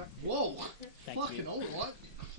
exactly. Whoa! Thank Fucking you. all right.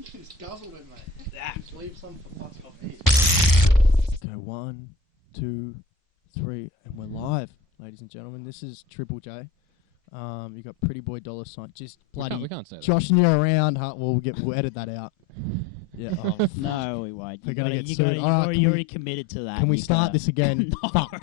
Just guzzled it, mate. Just leave some for fucking off me. Go 1, 2, 3, and we're live, ladies and gentlemen. This is Triple J. You got Pretty Boy $. Just bloody we can't say that. joshing you around. We'll edit that out. Yeah. Oh, No, we won't. We're gonna get you sued. You're All right, already committed to that. Can we start this again? No. Fuck.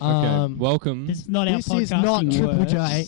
Okay, welcome. This is not our This podcasting is not Triple works. J.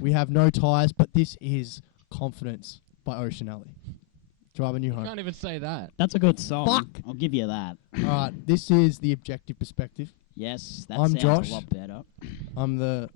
We have no ties, but this is Confidence by Ocean Alley. Driving you You home. can't even say that. That's a good song. Fuck. I'll give you that. All right, this is the objective perspective. Yes, that I'm sounds Josh. a lot better. I'm the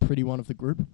pretty one of the group.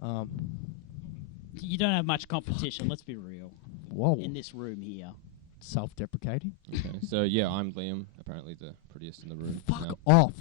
You don't have much competition, let's be real. Whoa. In this room here. Self-deprecating. Okay, so yeah, I'm Liam, apparently the prettiest in the room. Fuck off.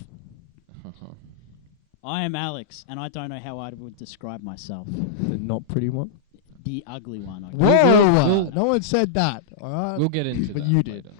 I am Alex, and I don't know how I would describe myself. The not pretty one. The ugly one. I Whoa! guess. No one said that. All right. We'll get into But that you did. later.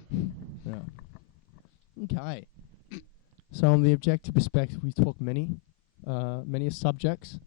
Yeah. Okay. So on the objective perspective, we talk many subjects.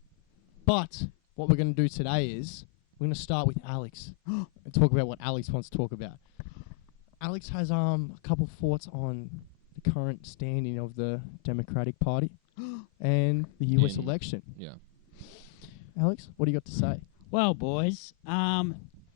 But what we're going to do today is we're going to start with Alex and talk about what Alex wants to talk about. Alex has a couple thoughts on the current standing of the Democratic Party and the US election. Yeah. Alex, what do you got to say? Well, boys,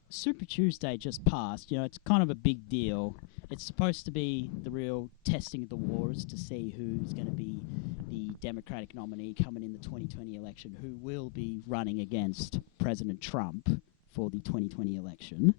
Super Tuesday just passed. You know, it's kind of a big deal. It's supposed to be the real testing of the waters to see who's going to be the Democratic nominee coming in the 2020 election, who will be running against President Trump for the 2020 election.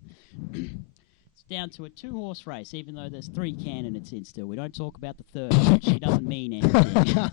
It's down to a two-horse race, even though there's three candidates in still. We don't talk about the third. She doesn't mean anything.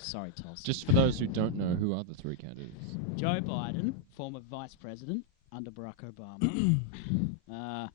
Sorry, Tulsi. Just for those who don't know, who are the three candidates? Joe Biden, former vice president under Barack Obama.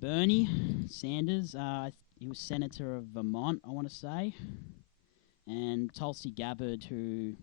Bernie Sanders, he was senator of Vermont, I want to say. And Tulsi Gabbard, who...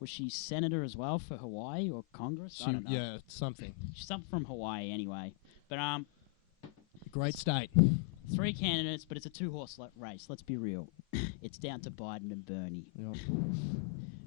Was she senator as well for Hawaii or Congress? I don't know. Yeah, something. She's something from Hawaii anyway. But Great state. three candidates, but it's a two-horse race. Let's be real. It's down to Biden and Bernie. Yep.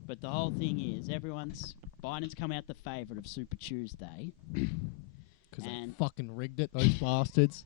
But the whole thing is, Biden's come out the favourite of Super Tuesday. Because they fucking rigged it, those bastards.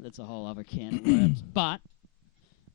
That's a whole other can of worms. But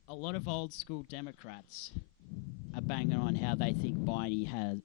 a lot of old-school Democrats are banging on how they think Biden has...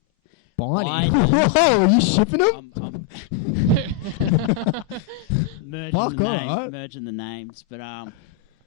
Biden? Whoa, are you shipping him? I'm merging the names. But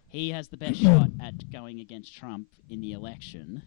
he has the best shot at going against Trump in the election,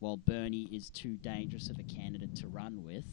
while Bernie is too dangerous of a candidate to run with.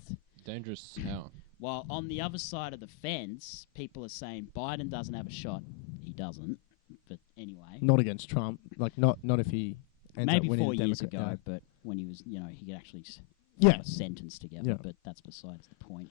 Dangerous how? While on the other side of the fence, people are saying Biden doesn't have a shot. He doesn't. But anyway. Not against Trump. Like, not if he ends maybe up winning 4 years Democrat, ago, yeah. but when he was, he could actually Yeah. put a sentence together. Yeah. But that's besides the point.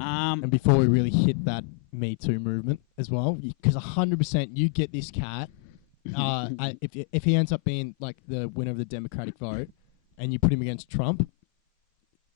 And before we really hit that Me Too movement as well, because 100% you get this cat, if he ends up being like the winner of the Democratic vote, and you put him against Trump,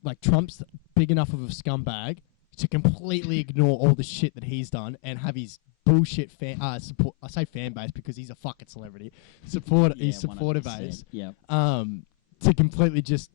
like Trump's big enough of a scumbag to completely ignore all the shit that he's done and have his bullshit support. I say fan base because he's a fucking celebrity. His supporter 100%. base. Yeah. To completely just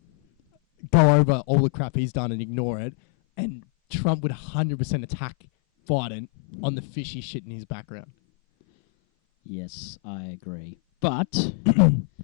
go over all the crap he's done and ignore it, and Trump would 100% attack Biden on the fishy shit in his background. Yes, I agree. But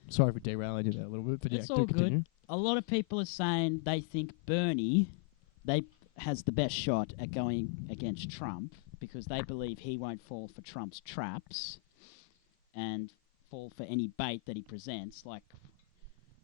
Sorry for derailing you there a little bit, but it's yeah, all do continue. good. A lot of people are saying they think Bernie has the best shot at going against Trump because they believe he won't fall for Trump's traps and fall for any bait that he presents. Like,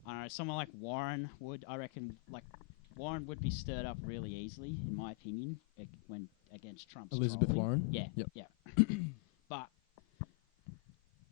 I don't know, someone like Warren would, I reckon, Warren would be stirred up really easily, in my opinion, when against Trump's Elizabeth trolling. Warren? Yeah, Yep. yeah. But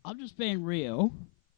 I'm just being real.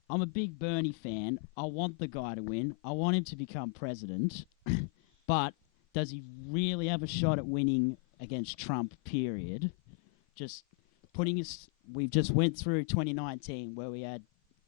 I'm a big Bernie fan. I want the guy to win. I want him to become president. But does he really have a shot at winning against Trump, period? Just putting his... We've just went through 2019 where we had,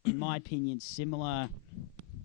in my opinion, similar...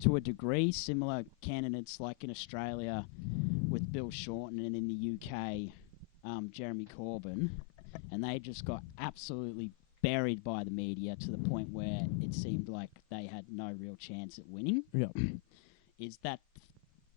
To a degree, similar candidates like in Australia with Bill Shorten and in the UK, Jeremy Corbyn, and they just got absolutely buried by the media to the point where it seemed like they had no real chance at winning. Yeah. Is that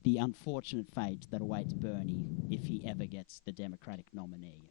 the unfortunate fate that awaits Bernie if he ever gets the Democratic nominee?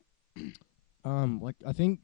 Like I think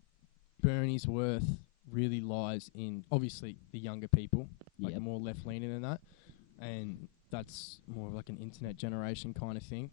Bernie's worth really lies in obviously the younger people, like Yep. more left leaning than that, and that's more of like an internet generation kind of thing.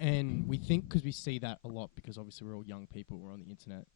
And we think because we see that a lot because obviously we're all young people, we're on the internet,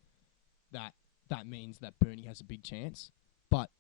that means that Bernie has a big chance. But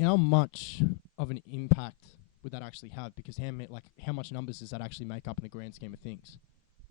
how much of an impact would that actually have? Because how much numbers does that actually make up in the grand scheme of things?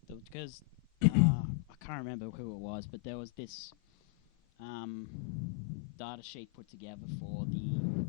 Because I can't remember who it was, but there was this data sheet put together for the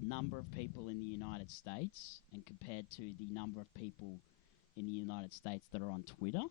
number of people in the United States and compared to the number of people in the United States that are on Twitter.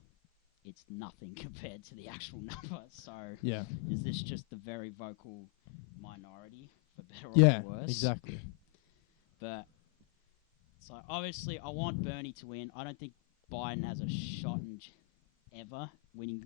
It's nothing compared to the actual number. So Yeah. is this just the very vocal minority, for better Yeah, or for worse? exactly. But so obviously I want Bernie to win. I don't think Biden has a shot in ever winning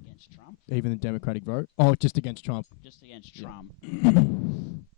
against Trump. Even the Democratic vote? Oh, just against Trump. Just against Yeah. Trump.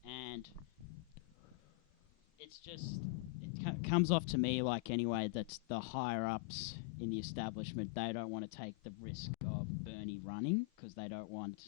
And it's just, it comes off to me like anyway that the higher-ups in the establishment, they don't want to take the risk of Bernie running because they don't want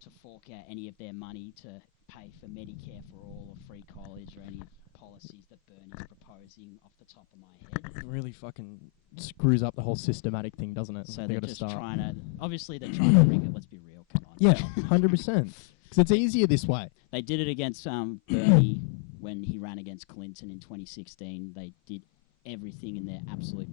to fork out any of their money to pay for Medicare for all or free college or any policies that Bernie's proposing off the top of my head. It really fucking screws up the whole systematic thing, doesn't it? So They they're gotta just start. trying to, obviously they're trying to rig it, let's be real, come on. Yeah, 100%. Because it's easier this way. They did it against Bernie when he ran against Clinton in 2016. They did everything in their absolute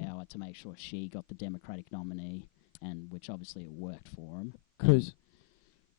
power to make sure she got the Democratic nominee, and which obviously it worked for him. Because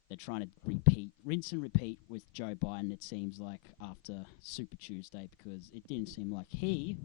They're trying to rinse and repeat with Joe Biden, it seems like, after Super Tuesday, because it didn't seem like he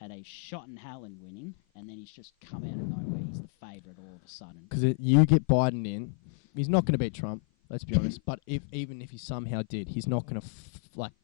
had a shot in hell in winning, and then he's just come out of nowhere. He's the favourite all of a sudden. you get Biden in, he's not going to beat Trump, let's be honest. But even if he somehow did, he's not going to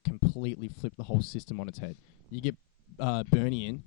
completely flip the whole system on its head. You get Bernie in,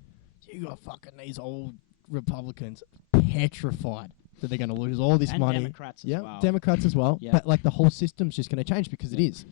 you got fucking these old Republicans petrified that they're going to lose all this And money. Democrats as well. Democrats as well. Yep. But like the whole system's just going to change because it is.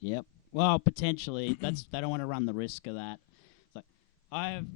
Yep. Well, potentially, they don't want to run the risk of that. It's like, I have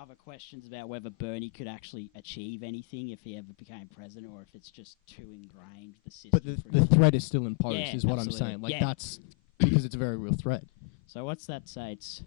other questions about whether Bernie could actually achieve anything if he ever became president, or if it's just too ingrained the system. But the threat is still imposed, Yeah, is what absolutely. I'm saying. Like Yeah. that's because it's a very real threat. So what's that say? It's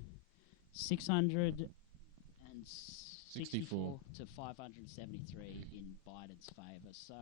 664 to 573 in Biden's favour. So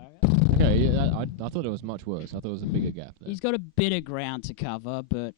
Okay, yeah, I thought it was much worse. I thought it was a bigger gap there. he's got a bit of ground to cover, but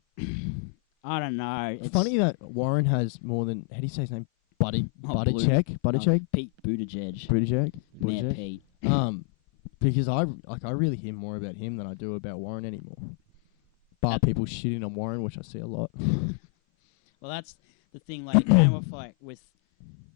I don't know. It's Funny that Warren has more than, how do you say his name? Buttigieg? Oh, Buttigieg? Pete Buttigieg. Buttigieg? Mayor Buttigieg? Pete. Because I really hear more about him than I do about Warren anymore. Bar people shitting on Warren, which I see a lot. Well, that's the thing. Like, it came off like with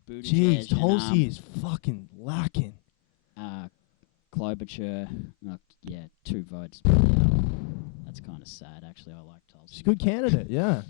Buttigieg. Jeez, Tulsi is fucking lacking. Klobuchar. Yeah, 2 votes. That's kind of sad, actually. I like Tulsi. She's a good candidate, yeah.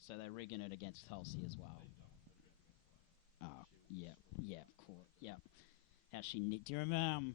So they're rigging it against Tulsi as well. Oh, yeah, of course, yeah. How she do you remember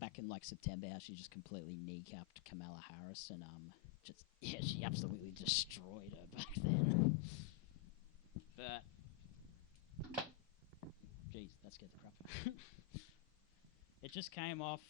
back in like September how she just completely kneecapped Kamala Harris and she absolutely destroyed her back then. But jeez, let's get the crap out. It just came off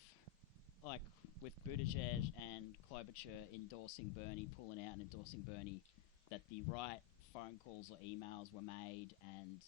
like with Buttigieg and Klobuchar endorsing Bernie, pulling out and endorsing Bernie, that the right phone calls or emails were made and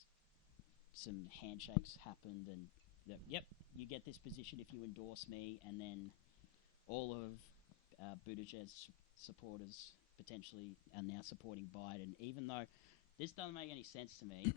some handshakes happened and yep, you get this position if you endorse me, and then all of Buttigieg's supporters potentially are now supporting Biden, even though this doesn't make any sense to me.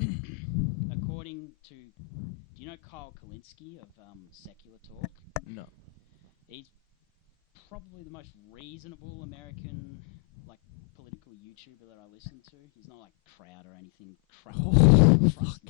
According to, do you know Kyle Kalinske of Secular Talk? No. He's probably the most reasonable American political YouTuber that I listen to. He's not like Crowd or anything. Fuck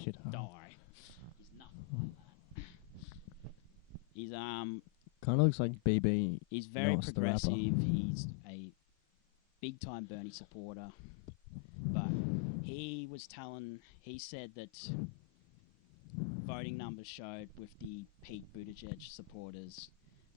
it up. Die. He's nothing like that. He's Kind of looks like BB. he's very Nos, the rapper. progressive. He's a big time Bernie supporter. But he said that voting numbers showed with the Pete Buttigieg supporters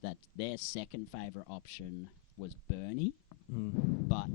that their second favourite option was Bernie. Mm. But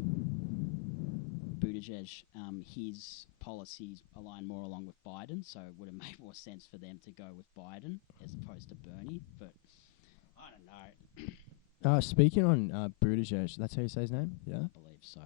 Buttigieg, his policies align more along with Biden, so it would have made more sense for them to go with Biden as opposed to Bernie. But I don't know. Speaking on Buttigieg, that's how you say his name? Yeah? I believe so.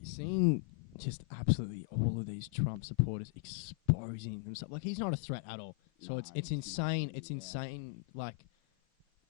You've seen just absolutely all of these Trump supporters exposing themselves. Like, he's not a threat at all. So No, it's insane. It's insane, like,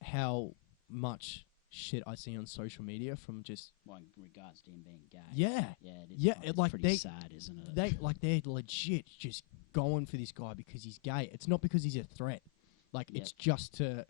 how much shit I see on social media from just... Well, in regards to him being gay. Yeah. Yeah, it is. Yeah, It's like pretty sad, isn't it? They're legit just going for this guy because he's gay. It's not because he's a threat. Like, Yep. it's just to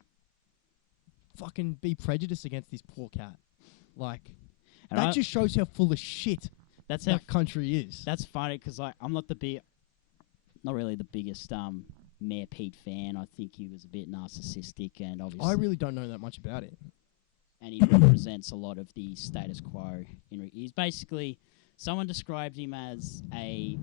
fucking be prejudiced against this poor cat. Like, And that just shows how full of shit that's that country is. That's funny because I'm not not really the biggest Mayor Pete fan. I think he was a bit narcissistic and obviously. I really don't know that much about it. And he represents a lot of the status quo. He's basically, someone described him as a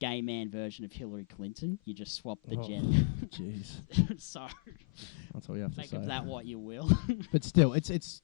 gay man version of Hillary Clinton. You just swap the gender. Jeez. So That's all you have to make say. of that what you will. But still, it's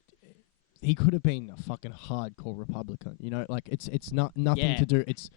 he could have been a fucking hardcore Republican. You know, like it's not nothing to do. It's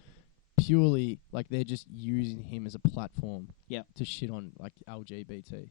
purely like they're just using him as a platform. Yep. To shit on like LGBT.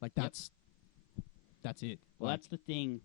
Like that's it. Well, like, that's the thing.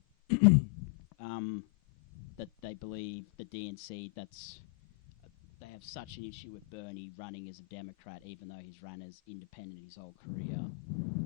That they believe the DNC. They have such an issue with Bernie running as a Democrat, even though he's run as independent his whole career,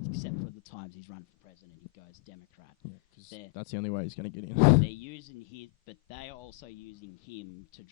except for the times he's run for president, he goes Democrat. Yeah, 'cause that's the only way he's going to get in. They're using his, but they are also using him to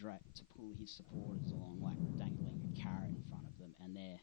pull his supporters along, like dangling a carrot in front of them, and they're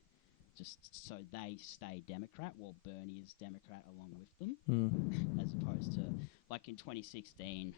just so they stay Democrat while Bernie is Democrat along with them, as opposed to like in 2016.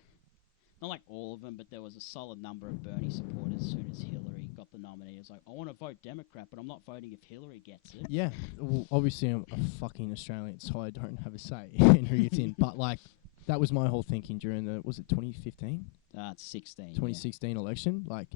Not like all of them, but there was a solid number of Bernie supporters as soon as Hillary got the nominee. It was like, I want to vote Democrat, but I'm not voting if Hillary gets it. Yeah, well, obviously I'm a fucking Australian, so I don't have a say in who gets in. But like, that was my whole thinking during the 2015? It's 16. 2016 election. Like,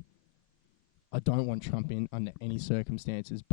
I don't want Trump in under any circumstances,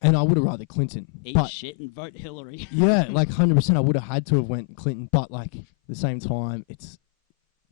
and I would have rather Clinton. Eat but shit and vote Hillary. yeah, like 100%, I would have had to have went Clinton. But like, at the same time, it's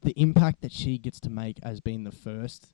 the impact that she gets to make as being the first.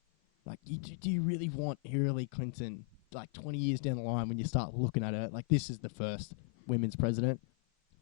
Like, do you really want Hillary Clinton like 20 years down the line when you start looking at her? Like, this is the first women's president.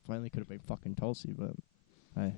If only could have been fucking Tulsi, but hey.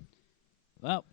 Well,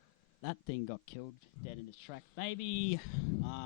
that thing got killed dead in its track. Maybe,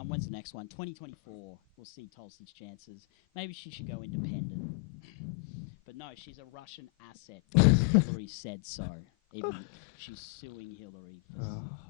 when's the next one? 2024. We'll see Tulsi's chances. Maybe she should go independent. But no, she's a Russian asset. Hillary said so. Even she's suing Hillary for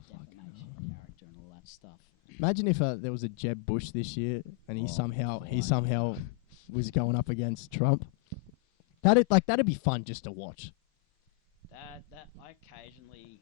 defamation of character and all that stuff. Imagine if there was a Jeb Bush this year and he somehow was going up against Trump. That'd be fun just to watch. That I occasionally,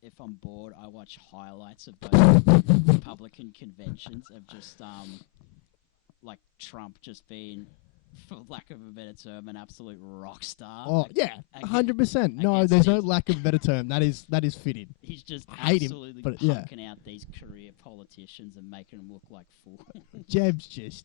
if I'm bored, I watch highlights of those Republican conventions of just like Trump just being, for lack of a better term, an absolute rock star. Oh yeah, 100%. No, there's no lack of a better term. That is fitting. He's just him, absolutely but punking out these career politicians and making them look like fools. Jeb's just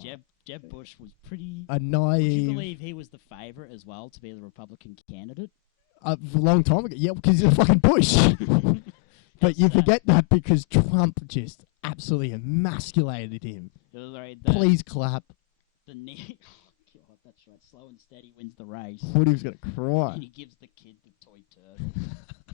Jeb Bush was pretty a naive. Would you believe he was the favourite as well to be the Republican candidate? A long time ago, yeah, because he's a fucking Bush. But you forget that because Trump just absolutely emasculated him. Please clap. Oh God, that's right. Slow and steady wins the race. I thought he was going to cry. And he gives the kid the toy turtle.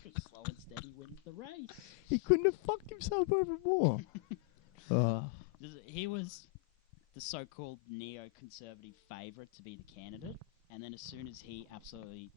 Because slow and steady wins the race. He couldn't have fucked himself over more. He was the so-called neo-conservative favourite to be the candidate. And then as soon as he absolutely...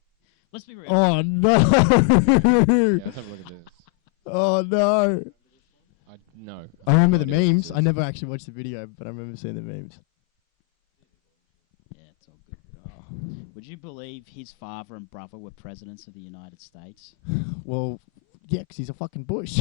Let's be real. Oh, no. Yeah, let's have a look at this. Oh, no. No. I remember the memes. I never actually watched the video, but I remember seeing the memes. Yeah, it's all good. Would you believe his father and brother were presidents of the United States? Well, yeah, because he's a fucking Bush.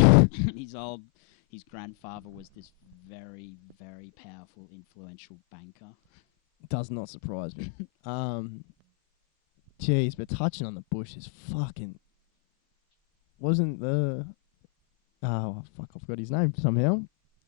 His grandfather was this very, very powerful, influential banker. Does not surprise me. Jeez, but touching on the Bush is fucking... Wasn't the... Oh, fuck, I forgot his name somehow.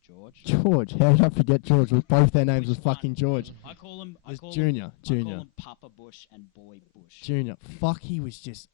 George. How did I forget George? Both their names was fucking George. I call him... Junior. I call him Papa Bush and Boy Bush. Junior. Fuck, he was just...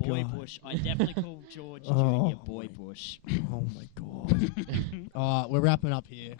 Boy God. Bush. I definitely call George Oh, Jr. Boy Bush. Oh my god. Alright, we're wrapping up here.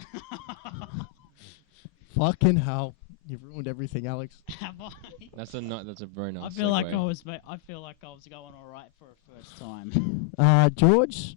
Fucking hell. You've ruined everything, Alex. Have I? That's a very nice. I feel like segue. I feel like I was going all right for a first time. George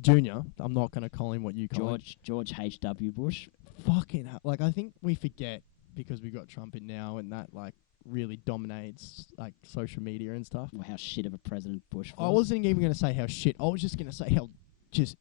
Jr. I'm not going to call him what you call him. George H.W. Bush. Fucking hell. Like, I think we forget because we got Trump in now and that, like, really dominates, like, social media and stuff. Or how shit of a president Bush was. I wasn't even going to say how shit. I was just going to say how just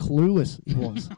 clueless he was.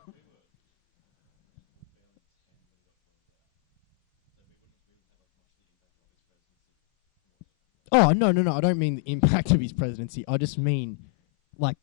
Oh, no. I don't mean the impact of his presidency. I just mean, like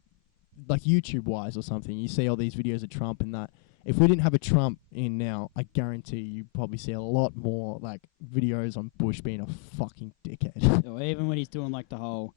YouTube-wise or something. You see all these videos of Trump and that. If we didn't have a Trump in now, I guarantee you'd probably see a lot more, like, videos on Bush being a fucking dickhead. Or even when he's doing, like, the whole,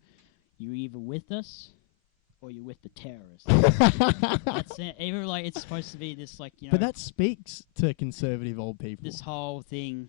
you either with us or you're with the terrorists. That's it. Even, like, it's supposed to be this, like, you know... But that speaks to conservative old people. This whole thing...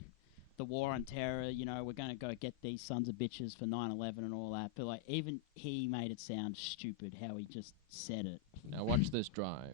The war on terror, you know, we're going to go get these sons of bitches for 9/11 and all that. But, like, even he made it sound stupid how he just said it. Now watch this drive.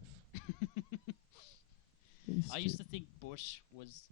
I used to think Bush was,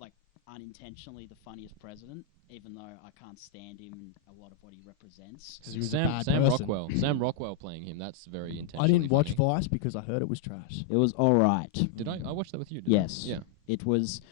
like, unintentionally the funniest president, even though I can't stand him and a lot of what he represents. Because he was a Sam bad Sam person. Rockwell. Sam Rockwell playing him. That's very intentional. I didn't watch Vice because I heard it was trash. It was all right. Did I watched that with you? Didn't Yes. I? Yeah. It was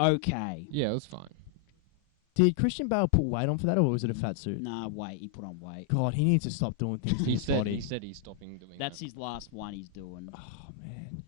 okay. Yeah, it was fine. Did Christian Bale put weight on for that, or was it a fat suit? Nah, wait. He put on weight. God, he needs to stop doing things to He his said body. he said he's stopping doing That's that. his last one he's doing. Oh, man.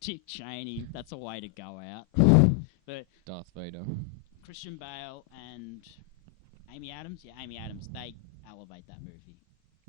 Dick Cheney. That's a way to go out. But Darth Vader. Christian Bale and Amy Adams, they elevate that movie.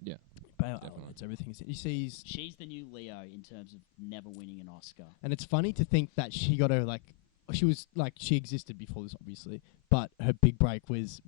Yeah. Bale Definitely. elevates everything. You see, She's the new Leo in terms of never winning an Oscar. and it's funny to think that she got her, like, she existed before this, obviously, but her big break was,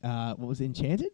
what was it, Enchanted?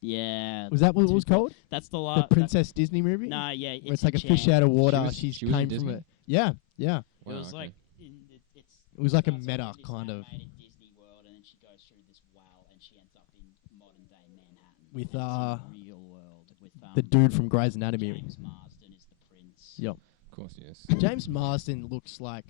Yeah. Was that what it was called? That's the The last. Princess Disney movie? Nah, yeah. Where it's like a fish out of water. She She was in came from Disney? a... Yeah. It Wow, was okay. like... It was like a starts meta off in this kind of... animated Disney world, and then she goes through this well, and she ends up in modern-day Manhattan. With, and it's a real world. With, the dude from Grey's Anatomy. James Marsden is the prince. Yep. Of course, yes. James Marsden looks like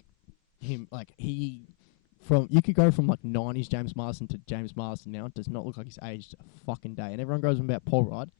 him, like he... You could go from like 90s James Marsden to James Marsden now. It does not look like he's aged a fucking day. And everyone goes on about Paul Rudd.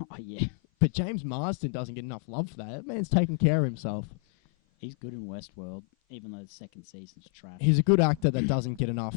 Oh, yeah. But James Marsden doesn't get enough love for that. That man's taking care of himself. He's good in Westworld, even though the second season's trash. He's a good actor that doesn't get enough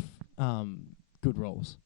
good roles.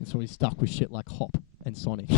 And so he's stuck with shit like Hop and Sonic.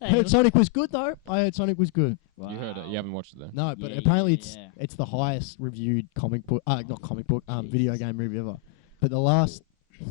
Hey, Heard Sonic was good though. I heard Sonic was good. wow. You heard it. You haven't watched it though. No, but Yeah, apparently yeah. it's the highest reviewed comic book, not comic book, video Jesus. game movie ever. But the last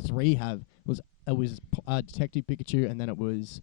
three was Detective Pikachu, and then it was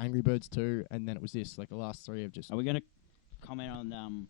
Angry Birds 2, and then it was this. Like the last three have just. Are we going to comment on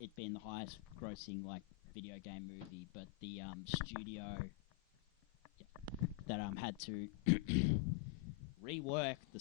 it being the highest grossing like video game movie, but the studio that had to rework the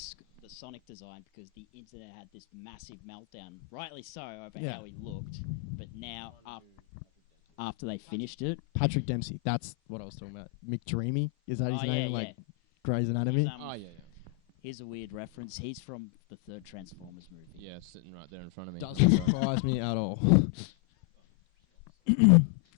Sonic design because the internet had this massive meltdown, rightly so, over how he looked. But now, after they finished it, Patrick Dempsey. That's what I was talking about. McDreamy, is that his name? yeah. Like Grey's Anatomy. He's, Oh yeah. here's a weird reference. He's from the third Transformers movie. Yeah, sitting right there in front of me. Doesn't surprise me at all.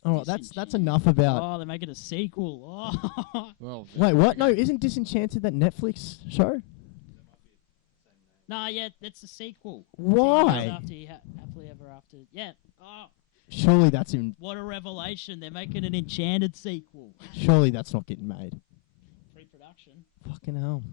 All right, that's Disenchanted. enough about. Oh, they're making a sequel. Oh. Well, Wait, what? No, isn't Disenchanted that Netflix show? Nah, yeah, that's a sequel. Why? Happily Ever After. Yeah. Oh, Surely that's in. what a revelation. They're making an Enchanted sequel. Surely that's not getting made. Pre-production. Fucking hell.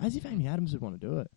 As if Amy Adams would want to do it.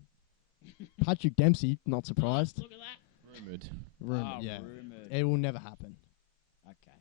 Patrick Dempsey, not surprised. Look at that. rumored. Rumored, yeah. Rumored. It will never happen. Okay.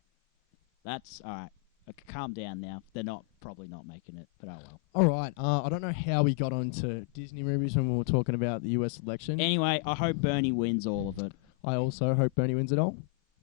That's all right. Okay, calm down now. They're probably not making it, but oh well. All right. I don't know how we got onto Disney movies when we were talking about the US election. Anyway, I hope Bernie wins all of it. I also hope Bernie wins it all.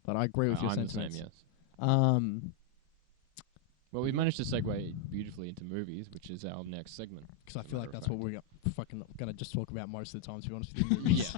But I agree with your I'm the sentiments. same, yes. Well, we've managed to segue beautifully into movies, which is our next segment. because I as a feel matter like of that's what fact. we're fucking going to just talk about most of the time, to be honest with you. Movies.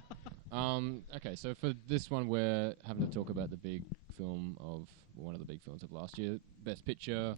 Yeah. Okay, so for this one, we're having to talk about the big film of one of the big films of last year. Best Picture,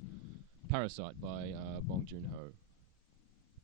Parasite by Bong Joon-ho.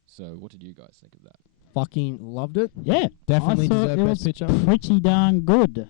So, what did you guys think of that? Fucking loved it. Yeah, Definitely I thought deserved it Best was Picture. pretty darn good.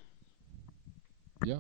Yeah.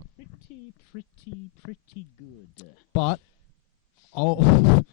Pretty good. But I'll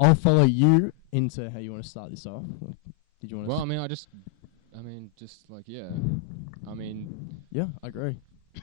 I'll follow you into how you want to start this off. Did you want to? Well, I mean, just like, yeah. I mean, yeah, I agree.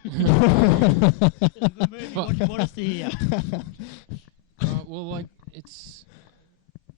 The movie, what you want us to hear? well, like, it's...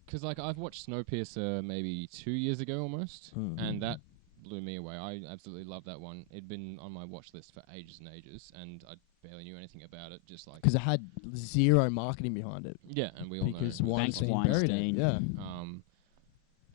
Because, like, I've watched Snowpiercer maybe 2 years ago almost, and that blew me away. I absolutely love that one. It'd been on my watch list for ages and ages, and I barely knew anything about it, just like... Because it had zero marketing behind it. Yeah, and we all know. Because Thanks, Weinstein buried it. Weinstein. Yeah.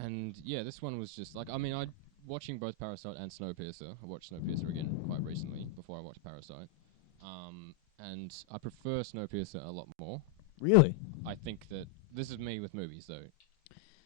And, yeah, this one was just... Like, I mean, watching both Parasite and Snowpiercer. I watched Snowpiercer again quite recently, before I watched Parasite. And I prefer Snowpiercer a lot more. Really? I think that... This is me with movies, though.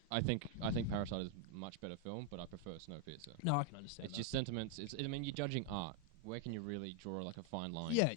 I think Parasite is a much better film, but I prefer Snowpiercer. No, I can understand It's that. just sentiments. I mean, you're judging art. Where can you really draw like a fine line? Yeah.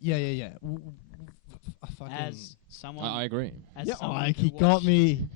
I fucking... As someone, I agree. as yeah, someone who he got watched me.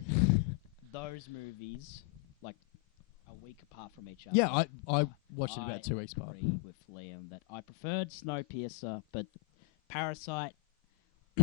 those movies like a week apart from each other. Yeah, I watched it about 2 weeks apart. I agree with Liam that I preferred Snowpiercer, but Parasite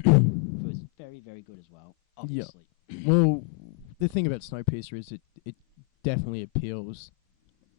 was very, very good as well. Obviously. Well, the thing about Snowpiercer is it definitely appeals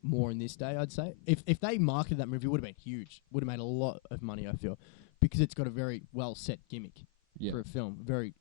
more in this day, I'd say. If they marketed that movie, it would have been huge. Would have made a lot of money, I feel, because it's got a very well set gimmick for a film. Very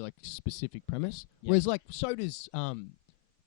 like specific premise. Yeah. Whereas like so does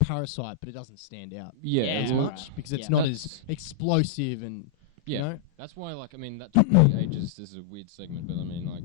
Parasite, but it doesn't stand out as well, much because it's Yeah. not as explosive and Yeah, you know? that's why. Like, I mean, that took me ages. This is a weird segment, but I mean, like,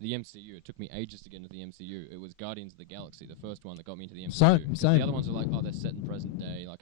the MCU. It took me ages to get into the MCU. It was Guardians of the Galaxy, the first one that got me into the MCU. Same. The other ones are like, oh, they're set in present day. Like,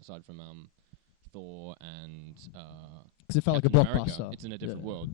aside from Thor and Because it felt like a Captain America, blockbuster. it's in a different world.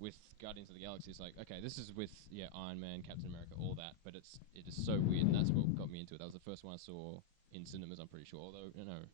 With Guardians of the Galaxy, it's like, okay, this is with Iron Man, Captain America, all that, but it is so weird, and that's what got me into it. That was the first one I saw in cinemas, I'm pretty sure. Although, you know,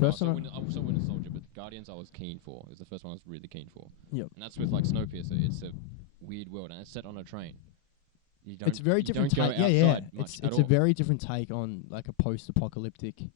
First I one. saw Winter Soldier, but Guardians I was keen for. It was the first one I was really keen for. Yep. And that's with like Snowpiercer. It's a weird world, and it's set on a train. It's very different Don't take. go Yeah. outside much It's at a all. very different take on like a post-apocalyptic,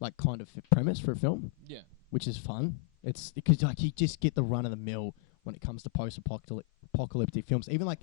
like kind of premise for a film, Yeah. which is fun. It's because like you just get the run of the mill when it comes to post-apocalyptic films. Even like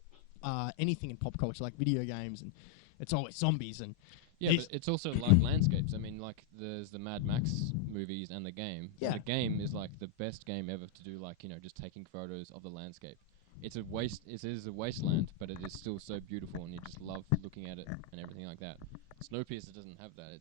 anything in pop culture, like video games, and it's always zombies and. Yeah, but it's also like landscapes. I mean, like, there's the Mad Max movies and the game. Yeah. The game is like the best game ever to do, like, you know, just taking photos of the landscape. It's a waste. It is a wasteland, but it is still so beautiful, and you just love looking at it and everything like that. Snowpiercer doesn't have that.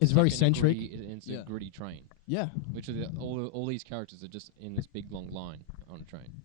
It's very like centric. It's a gritty train. Yeah. Literally, all these characters are just in this big long line on a train.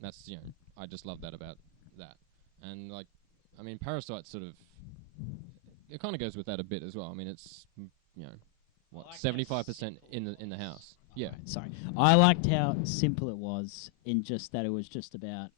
That's, you know, I just love that about that. And like, I mean, Parasite sort of. It kind of goes with that a bit as well. I mean, it's, you know, what, 75% in the house. Yeah. Sorry. I liked how simple it was in just that it was just about...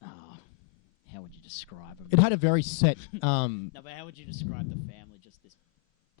how would you describe them? It had a very set. No, but how would you describe the family? Just this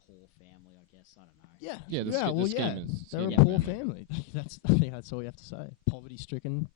poor family, I guess. I don't know. Yeah. Yeah, the well, scheme yeah. is... They're scheme a is poor family. family. I think that's all you have to say. Poverty-stricken.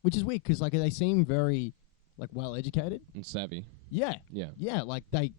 Which is weird, because like, they seem very like well-educated. And savvy. Yeah. Yeah. Yeah, like they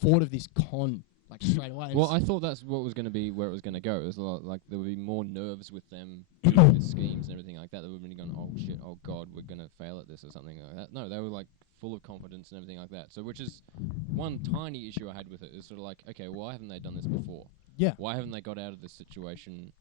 thought of this con like straight away. Well, I thought that's what was going to be where it was going to go. It was a lot, like there would be more nerves with them doing the schemes and everything like that. They would have been going, oh shit, oh god, we're going to fail at this or something like that. No, they were like full of confidence and everything like that. So, which is one tiny issue I had with it is sort of like, okay, why haven't they done this before? Yeah. Why haven't they got out of this situation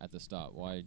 at the start? Why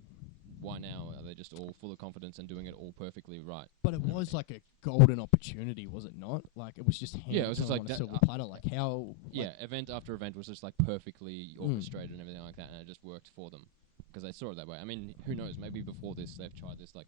now are they just all full of confidence and doing it all perfectly right? But it was like a golden opportunity, was it not? Like it was just handed it was just to like on a that, silver platter. Like how? Yeah, event after event was just like perfectly orchestrated and everything like that, and it just worked for them because they saw it that way. I mean, who knows? Maybe before this, they've tried this like,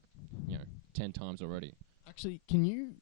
10 times already. Actually, can you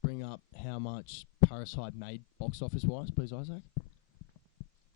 bring up how much Parasite made box office wise, please, Isaac?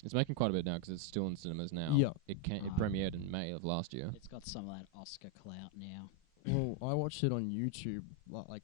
It's making quite a bit now because it's still in cinemas now. Yeah. It premiered in May of last year. It's got some of that Oscar clout now. Well, I watched it on YouTube, like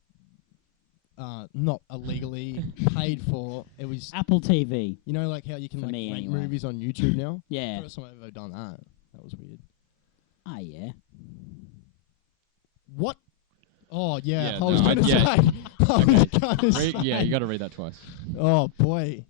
not illegally paid for. It was Apple TV. you know like how you can For like me rent anyway. movies on YouTube now. Yeah. First time I've ever done that. That was weird. Ah, yeah. What Oh yeah, Yeah, I was no, going to yeah. say. I was gonna say. Yeah, you got to read that twice. Oh boy,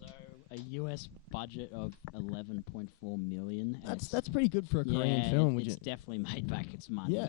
So a US budget of 11.4 million. and that's pretty good for a Korean yeah, film. Would it's you? definitely made back its money. Yeah.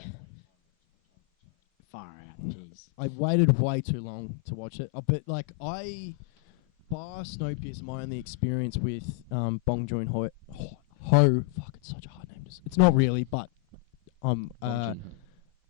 Far out, jeez. I waited way too long to watch it. But like bar Snowpiercer, my only experience with Bong Joon-ho. Fuck, it's such a hard name. It's not really, but I'm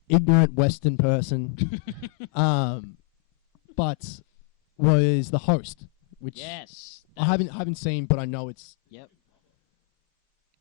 ignorant Western person. But was the host, which Yes. I haven't seen, but I know it's Yep.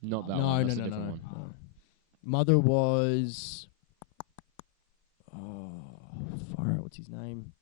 Not that no, one. no, That's no, a no, different no. one. Mother was. Oh, far out. What's his name?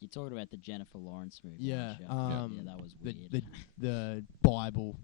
You're talking about the Jennifer Lawrence movie. Yeah, aren't you? Yeah, that was weird. the Bible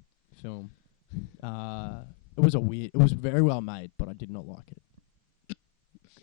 film. It was very well made, but I did not like it.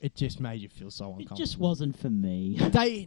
It just made you feel so uncomfortable. It just wasn't for me.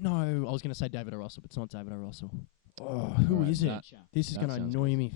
No, I was going to say David O. Russell, but it's not David O. Russell. Oh, who Alright, is it? that- This is that going to sounds annoy good. me.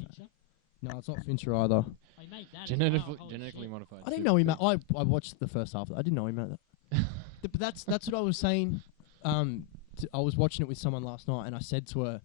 No, it's not Fincher either. I made that as Genetically, well. Holy genetically shit. modified. I didn't know he made. I watched the first half. I didn't know he made that. But that's what I was saying. I was watching it with someone last night, and I said to her,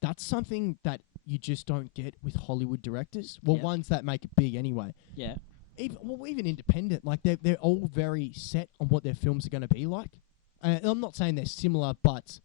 "That's something that you just don't get with Hollywood directors. Well, Yep. ones that make it big anyway. Yeah. Even independent. Like they're all very set on what their films are going to be like. I'm not saying they're similar, but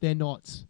they're not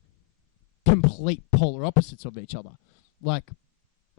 complete polar opposites of each other. Like,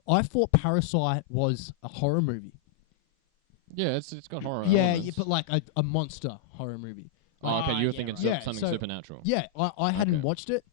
I thought Parasite was a horror movie. Yeah, it's got horror. Yeah, elements. but like a monster horror movie. Oh, okay. You were yeah, thinking right. Yeah, something so- supernatural. Yeah, I hadn't Okay. watched it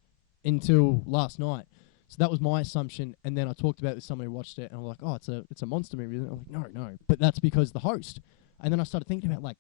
until last night. So that was my assumption, and then I talked about it with someone who watched it, and I'm like, "Oh, it's a monster movie." And I'm like, "No," but that's because the host. And then I started thinking about like,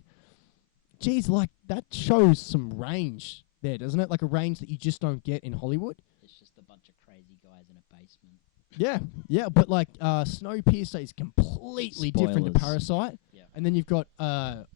geez, like that shows some range there, doesn't it? Like a range that you just don't get in Hollywood. It's just a bunch of crazy guys in a basement. Yeah, but like Snowpiercer is completely different to Spoilers. Parasite. Yeah. And then you've got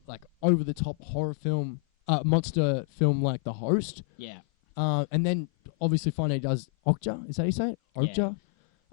like over the top horror film, monster film like The Host. Yeah. And then obviously finally does Okja. Is that how you say it? Yeah.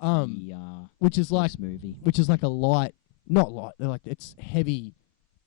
Okja. Which is like this movie. a light, not light. They're like it's heavy,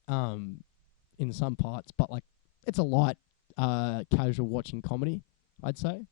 in some parts, but like it's a light, casual watching comedy. I'd say.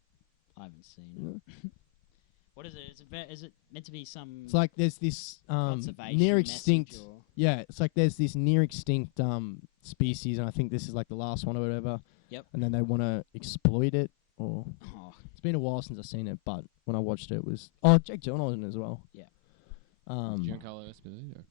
I haven't seen it. What is it? Is it meant to be some It's like there's this conservation near message extinct. or- Yeah, it's like there's this near extinct species, and I think this is like the last one or whatever. Yep. And then they want to exploit it, or Oh, it's been a while since I've seen it, but when I watched it, it was Jake Gyllenhaal in it as well. Yeah. Giancarlo Esposito.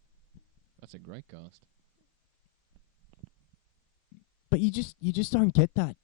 That's a great cast. But you just don't get that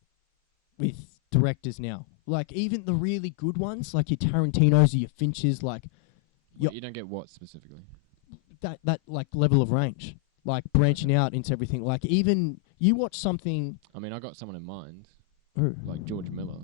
with directors now. Like even the really good ones, like your Tarantinos or your Finches, like You don't get what specifically? that like level of range, like branching out into everything. Like even you watch something. I mean, I got someone in mind, Ooh. like George Miller.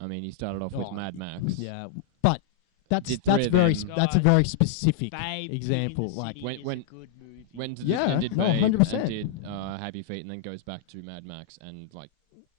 I mean, he started off with Oh, Mad Max. Yeah, but that's Did three of very them- that's a very specific Babe example. in the Like City when- is when- a good movie. Went to Yeah, and did no, Babe 100%. and did Happy Feet, and then goes back to Mad Max and like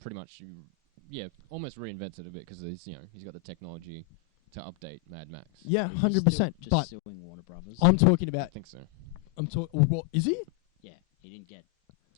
pretty much, almost reinvents it a bit because he's got the technology to update Mad Max. yeah, He's 100%. still But just suing Warner Brothers. I'm talking I about. think so. I'm talking. What is he? Yeah, he didn't get.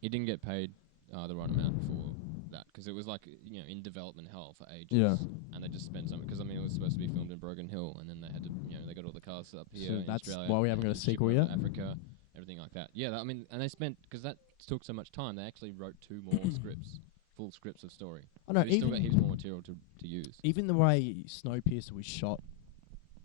He didn't get paid the right amount for that because it was like in development hell for ages. Yeah. And they just spent some because it was supposed to be filmed in Broken Hill, and then they had to they got all the cast up here. So in that's Australia, why we haven't got a and sequel shipped yet? over Africa, everything like that. Yeah, and they spent because that took so much time. They actually wrote 2 more scripts, full scripts of story. I know. So we still got heaps more material to use. Even the way Snowpiercer was shot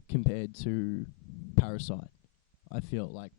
compared to Parasite, I feel like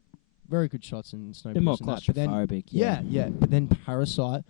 very good shots in Snowpiercer. Bit more and that, but then- claustrophobic. yeah. But then Parasite,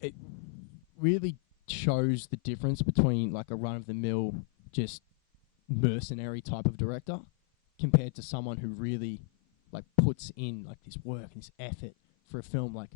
it really shows the difference between like a run-of-the-mill, just mercenary type of director compared to someone who really like puts in like this work and this effort for a film. Like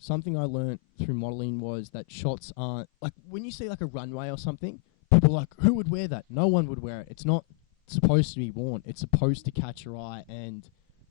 something I learnt through modeling was that shots aren't like when you see like a runway or something, people are like, who would wear that? No one would wear it. It's not supposed to be worn. It's supposed to catch your eye and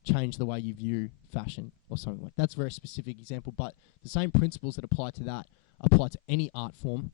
change the way you view fashion or something like that's a very specific example, but the same principles that apply to that apply to any art form,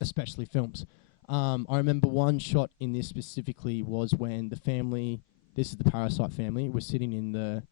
especially films. I remember one shot in this specifically was when the family, this is the Parasite family, was sitting in the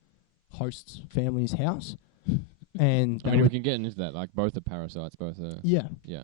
host's family's house, and I mean, we can get into that. Like, both are parasites, both are... yeah. Yeah.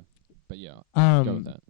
But yeah, go with that.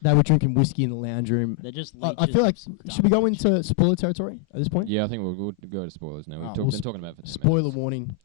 They were drinking whiskey in the lounge room. They're just. I feel like should we go into spoiler territory at this point? Yeah, I think we'll go to spoilers now. We've been talking about it for 10 spoiler minutes. warning.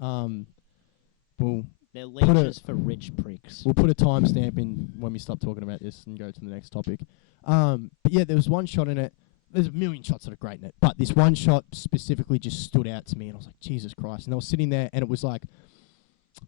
We'll they're leeches for rich pricks. we'll put a timestamp in when we stop talking about this and go to the next topic. But yeah, there was one shot in it. There's a million shots that are great in it, but this one shot specifically just stood out to me, and I was like, Jesus Christ! And I was sitting there, and it was like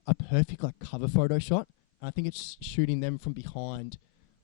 a perfect like cover photo shot. And I think it's shooting them from behind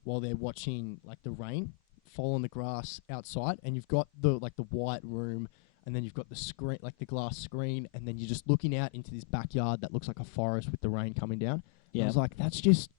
while they're watching like the rain fall on the grass outside, and you've got the like the white room, and then you've got the screen, like the glass screen, and then you're just looking out into this backyard that looks like a forest with the rain coming down. Yeah, I was like, that's just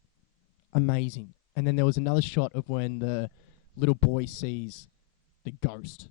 amazing. And then there was another shot of when the little boy sees the ghost.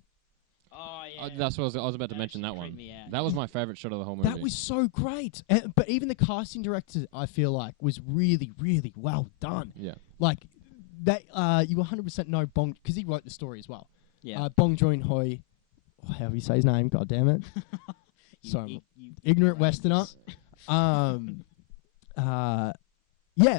Oh yeah, That's what I was about to mention. That one. That was my favorite shot of the whole movie. That was so great. But even the casting director, I feel like, was really, really well done. Yeah. Like, that you 100% know Bong, because he wrote the story as well. Yeah. Bong Joon-ho, however you say his name, god damn it. Sorry, ignorant Westerner. Yeah,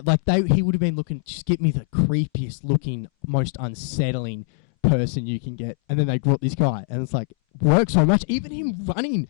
like he would have been looking, just get me the creepiest looking, most unsettling person you can get, and then they brought this guy, and it's like worked so much. Even him running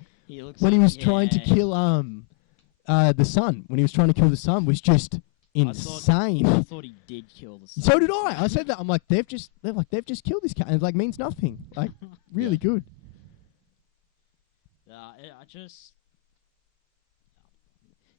when he was trying to kill the son, when he was trying to kill the son, was just insane. I thought he did kill the son. So did I. I said that. I'm like, they've just killed this cat, and it like means nothing. Like, really good.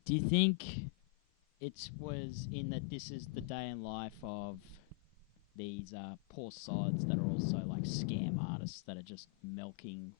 Do you think it was in that this is the day in life of these poor sods that are also like scam artists that are just milking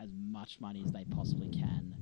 as much money as they possibly can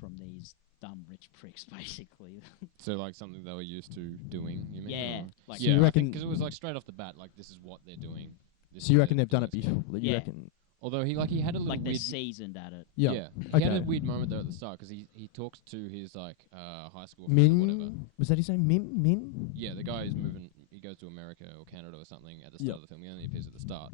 from these dumb rich pricks, basically? So like something they were used to doing, you mean? Yeah. Like, so you reckon? Because it was like straight off the bat, like this is what they're doing. So you reckon they've done it before? You Yeah. reckon? Although he had a little like they're weird... seasoned at it. Yeah. He had a weird moment there at the start because he talks to his like high school friend or whatever. Was that his name? Min? Yeah, the guy is moving. He goes to America or Canada or something at the start of the film. He only appears at the start,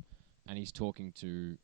and he's talking to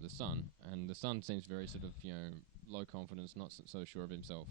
the son, and the son seems very sort of low confidence, not so sure of himself.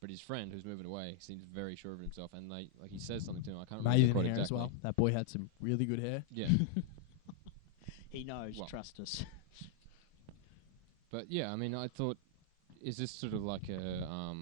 But his friend, who's moving away, seems very sure of himself, and he says something to him. I can't remember quite hair exactly. as well. That boy had some really good hair. Yeah. He knows. Trust us. But yeah, I mean, I thought, is this sort of like a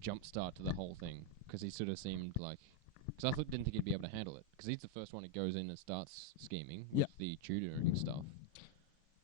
jump start to the whole thing? Because he sort of seemed like, because I didn't think he'd be able to handle it. Because he's the first one who goes in and starts scheming with the tutoring stuff.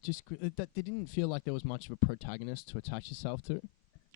Just that they didn't feel like there was much of a protagonist to attach yourself to.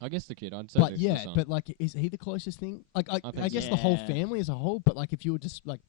I guess the kid, I'd say. But the son. But like, is he the closest thing? Like, I guess the whole family as a whole. But like, if you were just like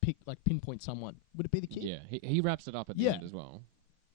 pinpoint someone, would it be the kid? Yeah, he wraps it up at the end as well.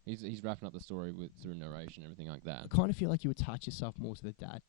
He's wrapping up the story through narration and everything like that. I kind of feel like you attach yourself more to the dad,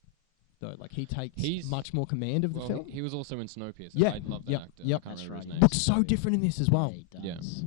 though. Like he's much more command of the film. He was also in Snowpiercer. Yeah, I love that actor. Yep. I can't remember his name. Looks so different in this as well. Yeah, he does.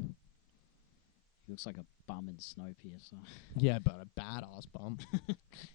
He looks like a bum in Snowpiercer. Yeah, but a badass bum.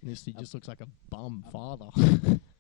This he just looks like a bum father.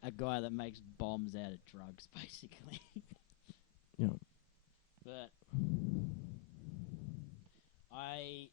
A guy that makes bombs out of drugs, basically. Yeah. But I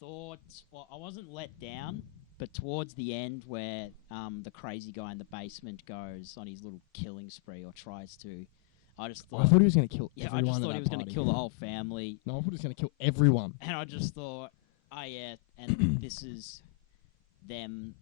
thought, well, I wasn't let down, but towards the end where the crazy guy in the basement goes on his little killing spree or tries to, I thought he was going to kill everyone. I just thought he was going to kill the whole family. No, I thought he was going to kill everyone. And I just thought, oh yeah, and this is them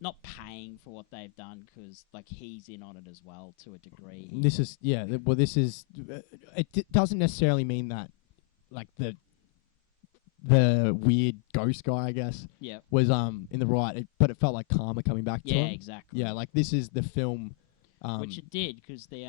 not paying for what they've done because like he's in on it as well to a degree. This is it doesn't necessarily mean that like the weird ghost guy, I guess, was in the right, but it felt like karma coming back to him. Yeah, exactly. Yeah, like this is the film, which it did because they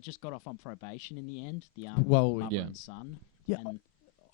just got off on probation in the end. The mother and son. Yeah, and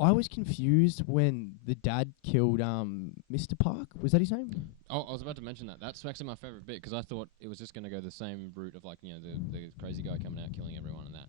I was confused when the dad killed Mr. Park. Was that his name? Oh, I was about to mention that. That's actually my favorite bit because I thought it was just going to go the same route of like the crazy guy coming out killing everyone and that,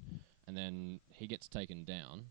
and then he gets taken down.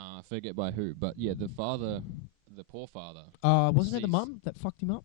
I forget by who, but yeah, the poor father. Wasn't it the mum that fucked him up?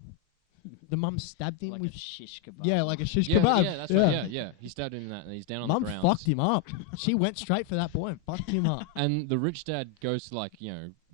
The mum stabbed him like with a shish kebab. Yeah, like a shish kebab. Yeah, that's right. Yeah. He stabbed him in that, and he's down on the ground. Mum fucked him up. She went straight for that boy and fucked him up. And the rich dad goes to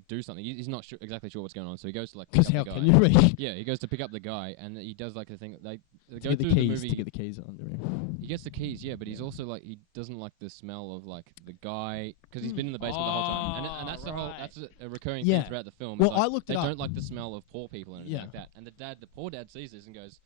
do something. He's not exactly sure what's going on, so he goes to like Because pick how up the can guy. you be? Yeah, he goes to pick up the guy, and he does like the thing. They To go get the through the keys. movie. To get the keys under him. He gets the keys, yeah, but he's also like he doesn't like the smell of like the guy because he's been in the basement the whole time, and that's the whole that's a recurring Yeah. theme throughout the film. Well, It's like I looked it they up. don't like the smell of poor people and anything Yeah. like that. And the poor dad sees this and goes,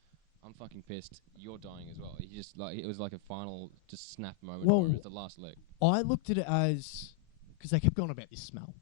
"I'm fucking pissed. You're dying as well." He just like it was like a final just snap moment for him. It's the last leg. I looked at it as because they kept going about this smell,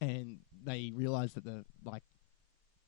and they realised that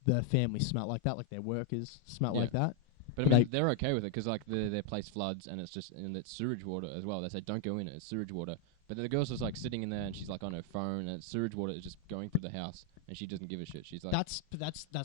the family smelt like that, like their workers smelt like that. But I mean, they're okay with it because like their place floods and it's sewage water as well. They say don't go in it; it's sewage water. But the girl's just like sitting in there and she's like on her phone and sewage water is just going through the house and she doesn't give a shit. She's like that's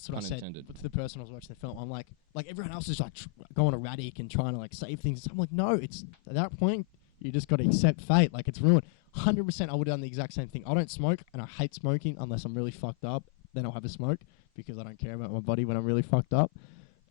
what I said to the person I was watching the film. I'm like everyone else is like going erratic and trying to like save things. I'm like, no, it's at that point you just got to accept fate. Like it's ruined. 100%, I would have done the exact same thing. I don't smoke and I hate smoking unless I'm really fucked up. Then I'll have a smoke because I don't care about my body when I'm really fucked up.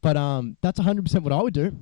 But that's 100% what I would do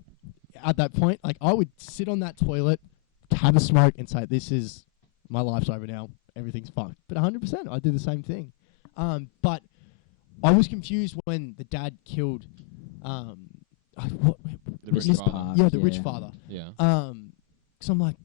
at that point. Like I would sit on that toilet, have a smoke, and say, "This is my life's over now. Everything's fucked." But 100%, I'd do the same thing. But I was confused when the dad killed the rich father. Yeah, the rich father. Yeah. Because I'm like,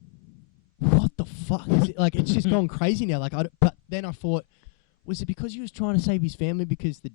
what the fuck is it? Like it's just gone crazy now. Like but then I thought, was it because he was trying to save his family because the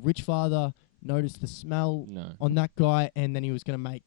rich father noticed the smell on that guy, and then he was going to make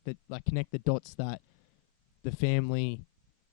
connect the dots that the family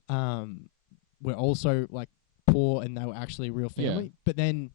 were also like poor and they were actually a real family. Yeah. But then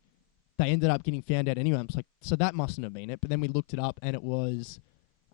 they ended up getting found out anyway. I'm just like, so that mustn't have been it. But then we looked it up and it was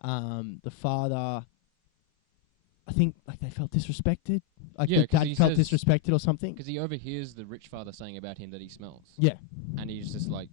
the father. I think like they felt disrespected. Like the dad felt disrespected or something. Because he overhears the rich father saying about him that he smells. Yeah. And he's just like,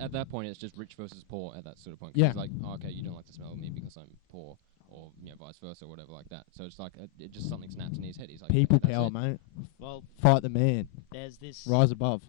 at that point, it's just rich versus poor at that sort of point. Yeah. He's like, oh, okay, you don't like the smell of me because I'm poor, or vice versa, or whatever like that. So it's like, it just something snaps in his head. He's like, people power, mate. Well, fight the man. There's this rise above.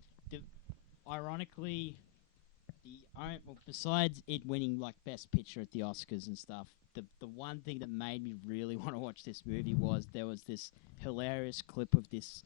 Ironically, besides it winning like Best Picture at the Oscars and stuff, the one thing that made me really want to watch this movie was there was this hilarious clip of this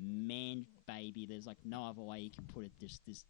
man baby. There's like no other way you can put it. This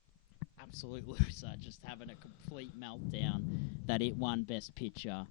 absolute loser just having a complete meltdown that it won Best Picture.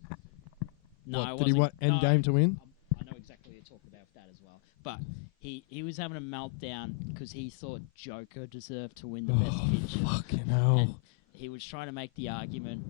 No, what, did he want Endgame to win? I know exactly what you're talking about with that as well. But he was having a meltdown because he thought Joker deserved to win the Best Picture. Fucking hell. And he was trying to make the argument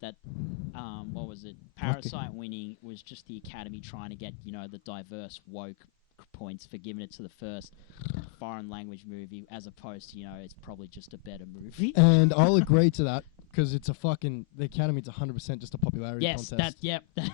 that, what was it? Parasite winning was just the Academy trying to get, the diverse woke points for giving it to the first foreign language movie as opposed to, it's probably just a better movie. And I'll agree to that because it's the Academy's 100% just a popularity contest.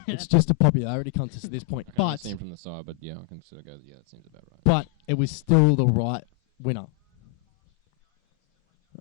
It's just a popularity contest at this point. I can't see him from the side, but yeah, I can sort of go, yeah, that seems about right. But it was still the right winner.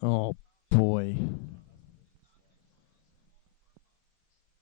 Oh, boy.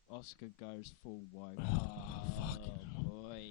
Oscar goes full woke. Oh, boy.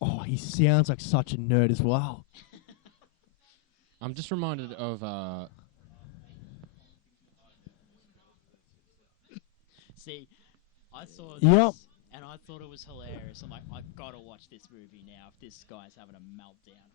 Oh, he sounds like such a nerd as well. I'm just reminded of... See, I saw this and I thought it was hilarious. I'm like, I've got to watch this movie now if this guy's having a meltdown.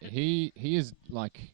He is like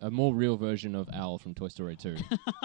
a more real version of Al from Toy Story 2.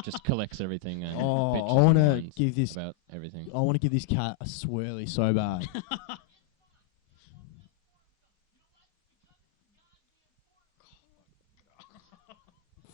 Just collects everything and I want to give this about everything. I want to give this cat a swirly so bad.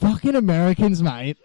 Fucking Americans, mate.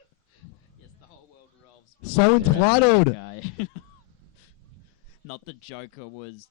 Yes, the whole world revolves. So entitled. Not the Joker was.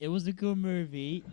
It was a good movie.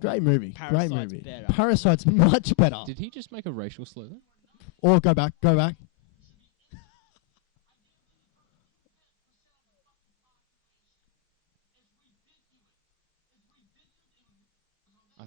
Great movie. Parasite's Great movie. better. Parasite's much better. Did he just make a racial slur? Or go back. I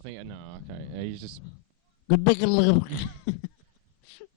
think okay. He's just.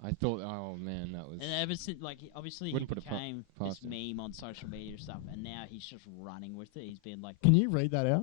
I thought, oh man, that was. And ever since, obviously he became this meme on social media and stuff, and now he's just running with it. He's been like. Can you read that out?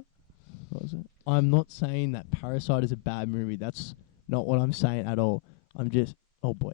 What was it? I'm not saying that Parasite is a bad movie. That's not what I'm saying at all. I'm just. Oh boy.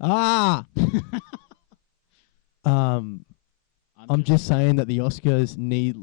I'm just saying that the Oscars need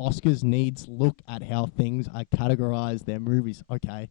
Oscars needs look at how things are categorized, their movies. Okay,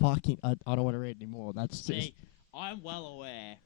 fucking, I don't want to read anymore. That's just... See, I'm well aware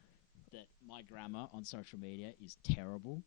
that my grammar on social media is terrible.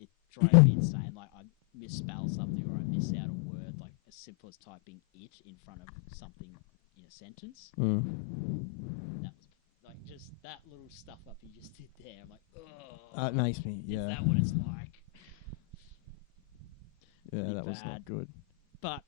It drives me insane. Like, I misspell something or I miss out a word, like as simple as typing it in front of something in a sentence. Mm. That was like just that little stuff up you just did there. I'm like, oh, That makes me, yeah. Is that what it's like? Yeah, Pretty that was not bad. good. But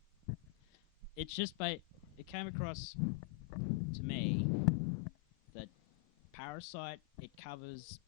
it's just it came across to me that Parasite, it covers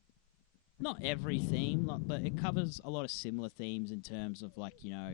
not every theme, but it covers a lot of similar themes in terms of, like, you know,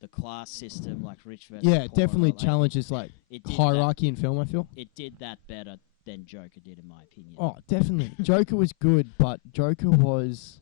the class system, like rich versus Yeah, poor. definitely Like, challenges like it did hierarchy in film, I feel. It did that better than Joker did, in my opinion. Oh, definitely. Joker was good, but Joker was...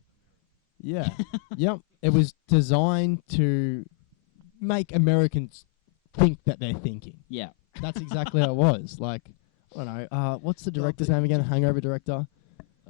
Yeah. Yep. It was designed to make Americans think that they're thinking. Yeah. That's exactly how it was. Like, I don't know. What's the director's name again? Hangover director?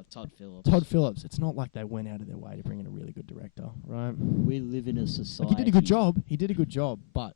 Todd Phillips. Todd Phillips. It's not like they went out of their way to bring in a really good director, right? We live in a society. Like, he did a good job. He did a good job, but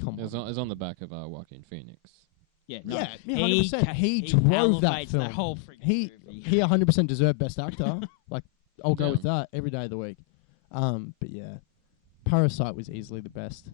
come on. It was on the back of Joaquin Phoenix. Yeah, Yeah, 100%. He drove that film. That whole freaking He movie. 100% deserved Best Actor. Like, I'll go Yeah. with that every day of the week. But yeah, Parasite was easily the best.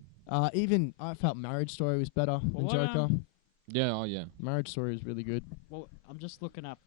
Even I felt Marriage Story was better than Joker. Yeah, oh yeah. Marriage Story was really good. Well, I'm just looking up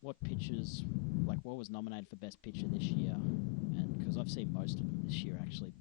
what pictures, like what was nominated for Best Picture this year, and because I've seen most of them this year actually,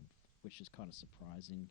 which is kind of surprising.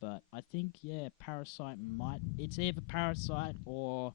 But I think, yeah, Parasite it's either Parasite or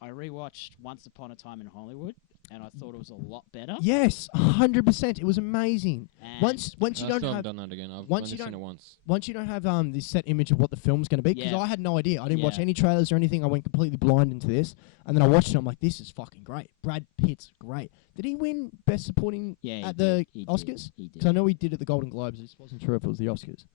I rewatched Once Upon a Time in Hollywood, and I thought it was a lot better. Yes, 100%. It was amazing. And Once you I don't still have haven't done that again. I've once only you seen don't- it once. once you don't have this set image of what the film's going to be, because Yeah. I had no idea. I didn't watch Yeah. any trailers or anything. I went completely blind into this, and then I watched it. I'm like, this is fucking great. Brad Pitt's great. Did he win Best Supporting yeah, he at did. the He Oscars? He Because I did. know he did at the Golden Globes. I just wasn't sure if it was the Oscars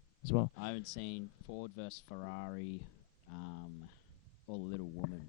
as well. I haven't seen Ford vs Ferrari, or Little Women.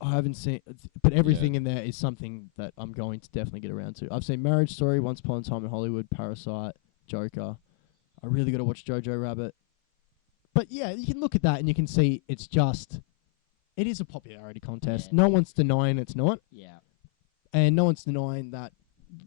I haven't seen, but everything in there is something that I'm going to definitely get around to. I've seen Marriage Story, Once Upon a Time in Hollywood, Parasite, Joker. I really got to watch Jojo Rabbit. But yeah, you can look at that and you can see it is a popularity contest. Yeah. No one's denying it's not, Yeah. and no one's denying that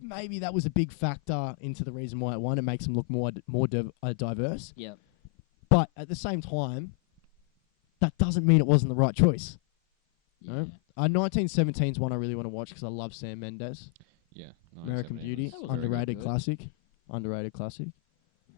maybe that was a big factor into the reason why it won. It makes them look more diverse. Yep. But at the same time, that doesn't mean it wasn't the right choice. Yeah. No? 1917's one I really want to watch because I love Sam Mendes. Yeah. American 1978 Beauty, was very underrated good. classic. Underrated classic.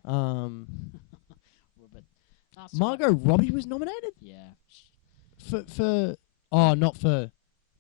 Robert. Margot Robbie was nominated Yeah. for not for.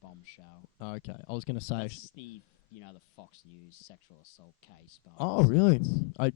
Bombshell. Oh, okay, I was gonna say. That's the the Fox News sexual assault case. But Oh, really? I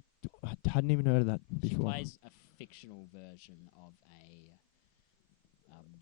hadn't even heard of that She before. plays a fictional version of a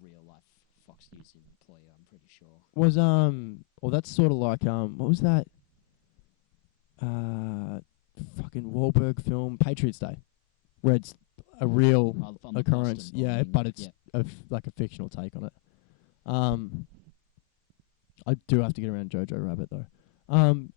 real life Fox News employee. I'm pretty sure. Was well, that's sort of like what was that? Fucking Wahlberg film Patriots Day, where it's a real On the occurrence. Boston Yeah, bombing. but it's Yeah. like a fictional take on it. I do have to get around Jojo Rabbit though.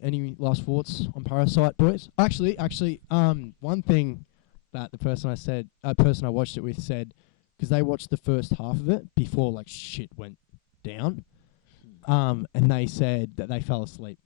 Any last thoughts on Parasite, boys? Actually, one thing that the person I watched it with said, because they watched the first half of it before like shit went down, and they said that they fell asleep,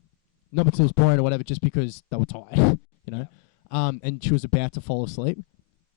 not because it was boring or whatever, just because they were tired, you know. And she was about to fall asleep,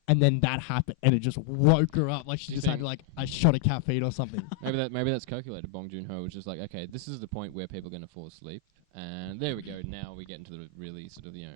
and then that happened, and it just woke her up like she Do you just had think- like a shot of caffeine or something. Maybe that's calculated. Bong Joon-ho was just like, okay, this is the point where people are going to fall asleep, and there we go. Now we get into the really sort of the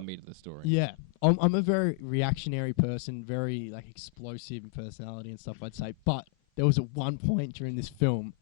meat of the story. Yeah, I'm a very reactionary person, very like explosive in personality and stuff, I'd say. But there was at one point during this film,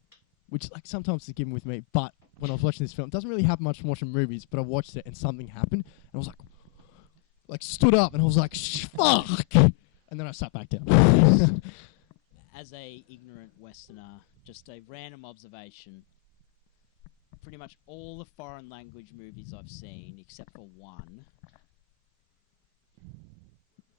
which like sometimes is given with me, but when I was watching this film, it doesn't really happen much from watching movies, but I watched it and something happened, and I was like stood up and I was like, fuck, and then I sat back down. As a ignorant Westerner, just a random observation. Pretty much all the foreign language movies I've seen, except for one,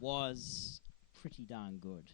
was pretty darn good.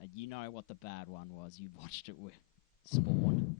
And you know what the bad one was. You watched it with Spawn.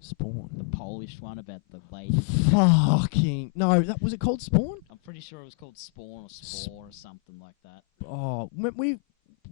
Spawn. The Polish one about the lady. Fucking no! That was it called Spawn? I'm pretty sure it was called Spawn or Spore or something like that. Oh, we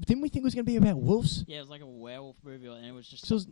didn't we think it was going to be about wolves? Yeah, it was like a werewolf movie, and it was just So it was-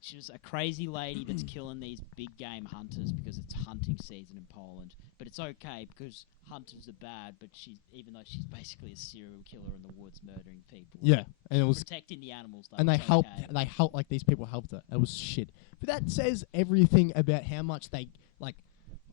she was a crazy lady that's killing these big game hunters because it's hunting season in Poland. But it's okay because hunters are bad. But even though she's basically a serial killer in the woods, murdering people. Yeah, and it was protecting the animals. Though, and they it's helped. okay. They helped. Like these people helped her. It was shit. But that says everything about how much they like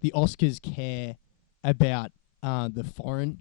the Oscars care about the foreign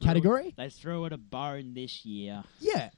category. They threw it a bone this year. Yeah.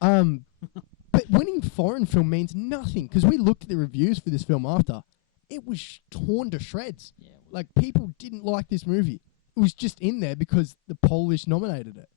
But winning foreign film means nothing because we looked at the reviews for this film after. It was torn to shreds. Yeah, Like people didn't like this movie. It was just in there because the Polish nominated it,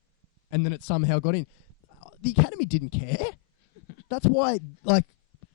and then it somehow got in. The Academy didn't care. That's why, like,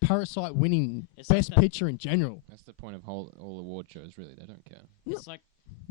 Parasite winning It's Best like that- Picture in general. That's the point of all award shows, really. They don't care. It's like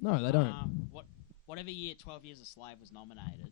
No, they don't. whatever year 12 Years a Slave was nominated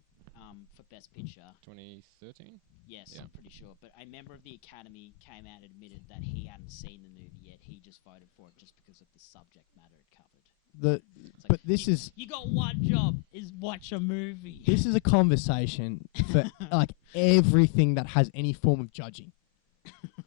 for Best Picture. 2013? Yes, Yeah. I'm pretty sure. But a member of the Academy came out and admitted that he hadn't seen the movie yet. He just voted for it just because of the subject matter it covered. It's But this is you got one job: is watch a movie. this is a conversation for like everything that has any form of judging.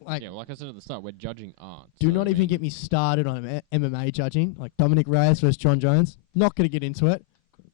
Like, Yeah, like I said at the start, we're judging art. do so, not I even mean, get me started on MMA judging, like Dominic Reyes versus John Jones. Not going to get into it.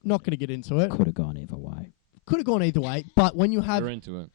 Not going to get into it. Could have gone either way. Could have gone either way. But when you have, we're into it.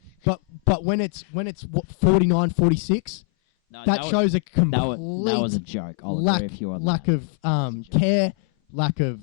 but when it's what 49-46, No, that shows a that complete was a joke. I'll lack agree with you on lack that. of care, lack of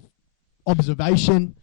observation.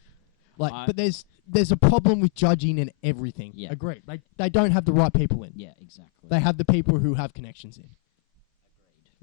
Like, but there's a problem with judging and everything. Yeah. Agreed. Like they don't have the right people in. Yeah, exactly. They have the people who have connections in.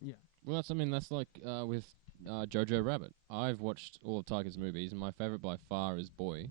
Agreed. Yeah. Well, that's like with Jojo Rabbit. I've watched all of Tiger's movies, and my favorite by far is Boy.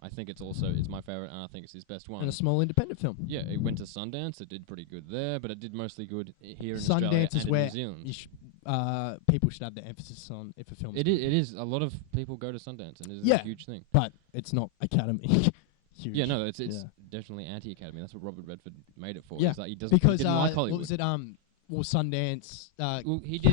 I think it's my favorite, and I think it's his best one. And a small independent film. Yeah, it went to Sundance. It did pretty good there, but it did mostly good here in Australia Sundance is and where in New Zealand. people should have their emphasis on if a film. It is. A lot of people go to Sundance, and it's Yeah. a huge thing. But it's not Academy. Huge. Yeah, no, it's Yeah. definitely anti-Academy. That's what Robert Redford made it for. Yeah, Is that he doesn't because he didn't like Hollywood. what was it? Well, Sundance. Well, he did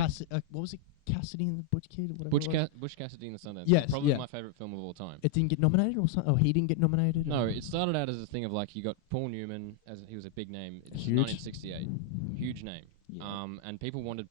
what was it? Cassidy and the Butch Kid or whatever. it was? Bush Cassidy and the Sundance. Yes, probably yeah. my favorite film of all time. It didn't get nominated, or something. Oh, he didn't get nominated. No, or? it started out as a thing of like you got Paul Newman as he was a big name. It was Huge. 1968, huge name. Yeah. And people wanted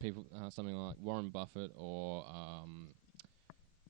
something like Warren Buffett or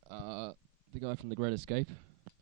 the guy from The Great Escape.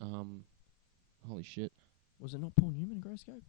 Holy shit! Was it not Paul Newman in Great Escape?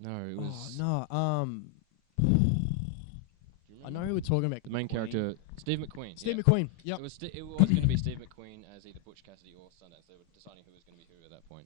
No, it was I know who we're talking about. the main character, Steve McQueen. Steve yeah. McQueen. Yep. It was going to be Steve McQueen as either Butch Cassidy or Sundance. They were deciding who was going to be who at that point.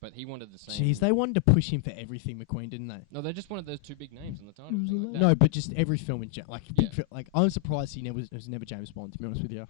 But he wanted the same. Jeez, they wanted to push him for everything, McQueen, didn't they? No, they just wanted those two big names in the title. Something like that. No, but just every film in general. Like, Yeah. like I'm surprised he was never James Bond. To be honest with you.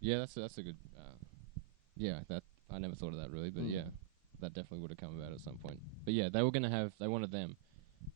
Yeah, that's a good. Yeah, that I never thought of that really, but yeah, that definitely would have come about at some point. But yeah, they wanted them,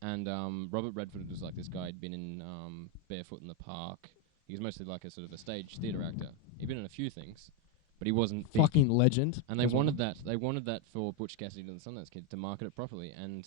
and Robert Redford was like this guy. He'd been in Barefoot in the Park. He was mostly like a sort of a stage theatre actor. He'd been in a few things, but he wasn't big. Fucking legend. And they wanted that. They wanted that for Butch Cassidy and the Sundance Kid to market it properly, and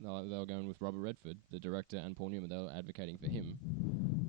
they were going with Robert Redford, the director, and Paul Newman. They were advocating for him,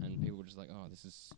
and people were just like, "Oh, this is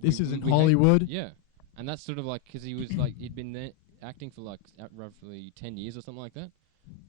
This we isn't hate- Hollywood. Yeah, and that's sort of like because he was like he'd been there acting for like roughly 10 years or something like that,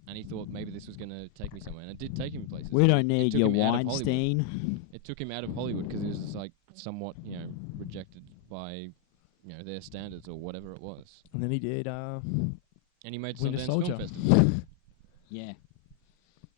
and he thought maybe this was going to take me somewhere, and it did take him places. We don't It need took your him out of Hollywood. Weinstein. It took him out of Hollywood because he was just like somewhat rejected by their standards or whatever it was, And then he did. and he made Winter Sundance Soldier. Film Festival. Yeah.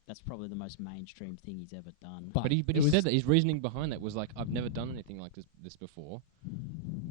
That's probably the most mainstream thing he's ever done. But he it was- said that his reasoning behind that was like, I've never done anything like this before.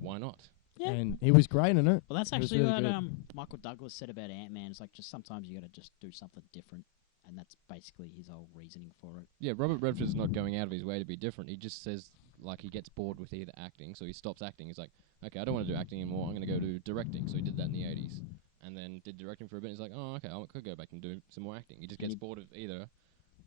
Why not? Yeah. And he was great in it. Well, that's It was actually really what good. Michael Douglas said about Ant-Man. It's like just sometimes you got to just do something different, and that's basically his whole reasoning for it. Yeah, Robert Redford's not going out of his way to be different. He just says like he gets bored with either acting, so he stops acting. He's like, okay, I don't want to do acting anymore. I'm going to go do directing. So he did that in the 80s, and then did directing for a bit. He's like, oh, okay, I could go back and do some more acting. He just gets bored of either,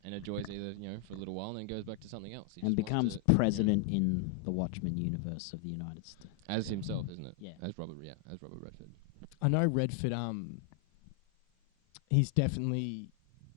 and enjoys either for a little while, and then goes back to something else. He And just wants becomes to, president in the Watchmen universe of the United States. as himself, isn't it? Yeah. As Robert Redford. I know Redford. He's definitely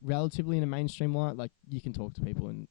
relatively in a mainstream light. Like you can talk to people, and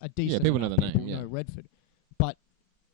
a decent. people know amount the of people name, yeah. know Redford, but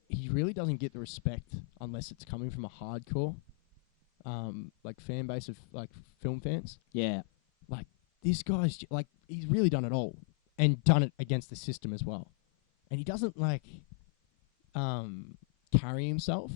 he really doesn't get the respect unless it's coming from a hardcore, like fan base of like film fans. Yeah. Like this guy's like he's really done it all and done it against the system as well, and he doesn't like carry himself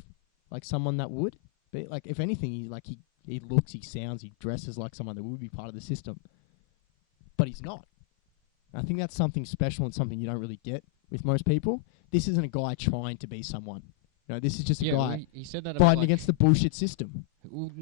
like someone that would. But like if anything, he looks, he sounds, he dresses like someone that would be part of the system, but he's not. I think that's something special and something you don't really get with most people. This isn't a guy trying to be someone. No, this is just a guy well, he said that about fighting like, against the bullshit system. Well,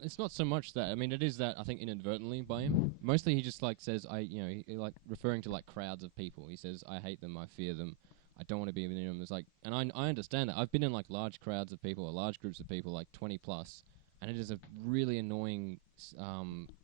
it's not so much that. I mean, it is that I think inadvertently by him. Mostly, he just like says, he like referring to like crowds of people. He says, "I hate them. I fear them. I don't want to be in them." It's like, and I understand that. I've been in like large crowds of people or large groups of people, like 20 plus, and it is a really annoying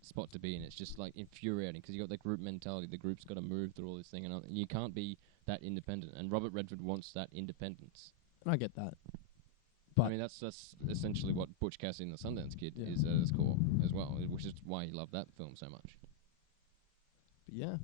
spot to be in. It's just like infuriating because you got the group mentality. The group's got to move through all this thing, and you can't be that independent. And Robert Redford wants that independence. And I get that. But I mean, that's essentially what Butch Cassidy and the Sundance Kid is at its core as well, which is why he loved that film so much. But yeah,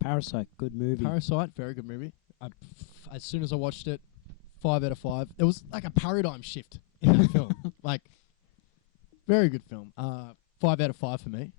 Parasite, good movie. Parasite, very good movie. As soon as I watched it, 5 out of 5. There was like a paradigm shift in that film. Like, very good film. 5 out of 5 for me.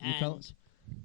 You And fellas?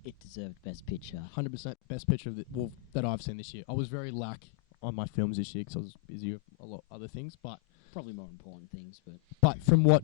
it deserved Best Picture. 100% best picture of that I've seen this year. I was very lack on my films this year because I was busy with a lot of other things, but Probably more important things, but from what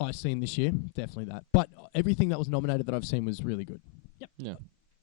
I've seen this year, definitely that. But everything that was nominated that I've seen was really good. Yep. Yeah.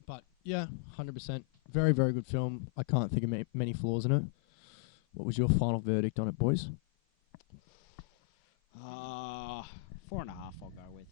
But yeah, 100%. Very, very good film. I can't think of many flaws in it. What was your final verdict on it, boys? 4.5 I'll go with.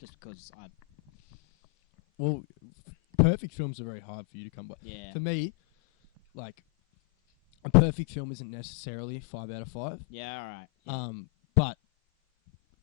Just because Well, perfect films are very hard for you to come by. yeah. For me, like, a perfect film isn't necessarily 5 out of 5. Yeah, alright. Yeah. But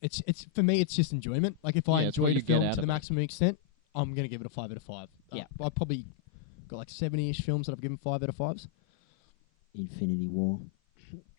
it's for me, it's just enjoyment. Like, if I Yeah, it's what enjoyed a you get film out to of the it. maximum extent, I'm going to give it a 5 out of 5. Yeah. I've probably got like 70-ish films that I've given 5 out of 5s. Infinity War.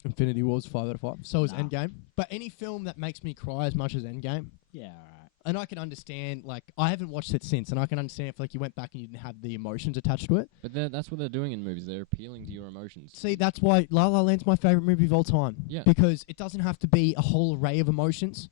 Infinity War's 5 out of 5. So is Nah. Endgame. But any film that makes me cry as much as Endgame, Yeah, alright. and I can understand, like, I haven't watched it since, and I can understand if, like, you went back and you didn't have the emotions attached to it. But that's what they're doing in movies. They're appealing to your emotions. See, that's why La La Land's my favourite movie of all time. Yeah. Because it doesn't have to be a whole array of emotions,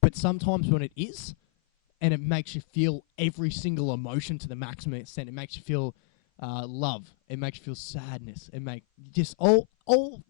but sometimes when it is, and it makes you feel every single emotion to the maximum extent, it makes you feel love, it makes you feel sadness, it makes just all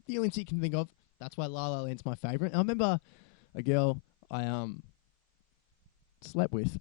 feelings you can think of. That's why La La Land's my favourite. I remember a girl I slept with,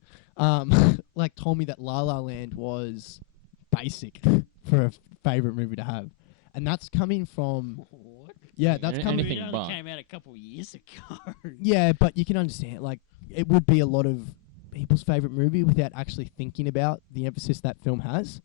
like, told me that La La Land was basic for a favourite movie to have, and that's coming from What? yeah, that's Any- coming. anything It only but. came out a couple years ago. Yeah, but you can understand, like, it would be a lot of people's favourite movie without actually thinking about the emphasis that film has.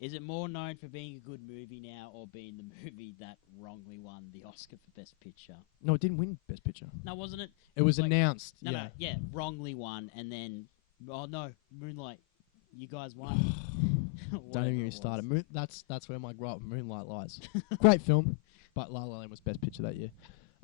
Is it more known for being a good movie now or being the movie that wrongly won the Oscar for Best Picture? No, it didn't win Best Picture. No, wasn't it? It was like- announced. No, yeah. no, wrongly won, and then, oh no, Moonlight, you guys won. Don't Whatever even get it me was. started. That's where my grow up Moonlight lies. Great film, but La La Land was Best Picture that year.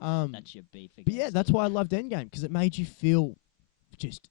That's your beef. But yeah, against that's it. why I loved Endgame, because it made you feel just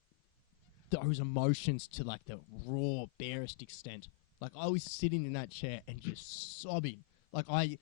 those emotions to, like, the raw, barest extent. Like, I was sitting in that chair and just sobbing. Like, I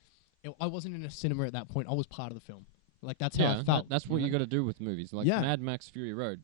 wasn't in a cinema at that point. I was part of the film. Like, that's how I felt. That's what you you know? got to do with movies. Like Yeah. Mad Max Fury Road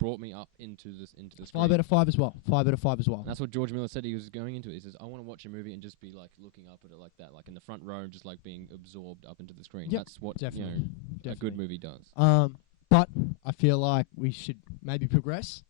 brought me up into the screen. 5 out of 5 as well. 5 out of 5 as well. And that's what George Miller said he was going into it. He says, I want to watch a movie and just be like looking up at it like that, like in the front row, just like being absorbed up into the screen. Yep, That's what definitely. a good Definitely. movie does. But I feel like we should maybe progress.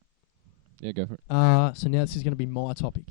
Yeah, go for it. So now this is going to be my topic.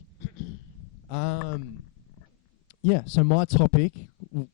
Yeah, so my topic,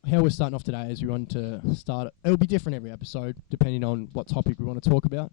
how we're starting off today is we want to start, it'll be different every episode depending on what topic we want to talk about.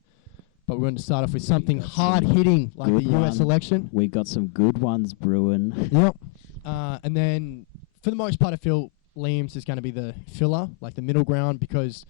But we want to start off with something got some hard-hitting like the good US one. election. We got some good ones brewing. Yep. And then for the most part I feel Liam's is going to be the filler, like the middle ground, because...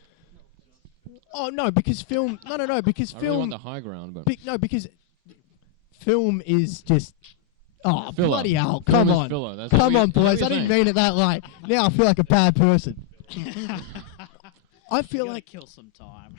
Oh, no, because film... No, because I film... really want the high ground, but because film is just... Oh, Filler. bloody hell. Film Come is on. filler. That's Come what on, we- that's boys. I what didn't you're mean it that way. Now I feel like a bad person. I feel Gotta like kill some time.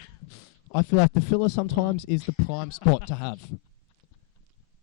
the filler sometimes is the prime spot to have.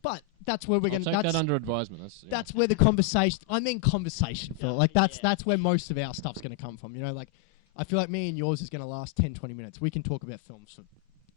But that's where we're I'll going. take that under advisement. That's where the conversation. I mean, conversation, Phil. Like that's where most of our stuff's going to come from. You know, like I feel like me and yours is going to last 10, 20 minutes. We can talk about films for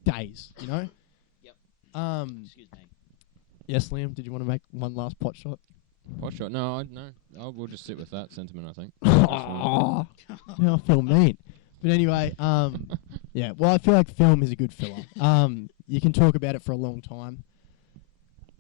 days. You know. Yep. Excuse me. Yes, Liam. Did you want to make one last pot shot? Pot shot? No, we'll just sit with that sentiment. I think. Oh, I feel mean. But anyway, yeah. Well, I feel like film is a good filler. You can talk about it for a long time,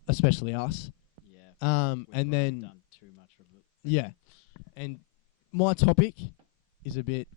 especially us. Yeah. And then done too much of it. yeah, and my topic is a bit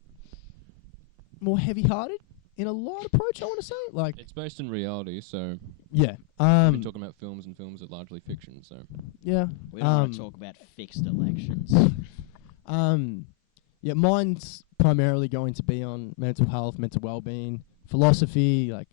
more heavy-hearted in a light approach. I want to say, like It's based in reality, so yeah. we've been talking about films, and films are largely fiction. So Yeah. We don't want to talk about fixed elections. Yeah, mine's primarily going to be on mental health, mental well-being, philosophy, like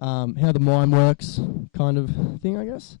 how the mind works, kind of thing, I guess.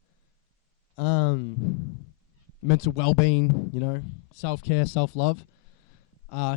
Mental well-being, you know, self-care, self-love.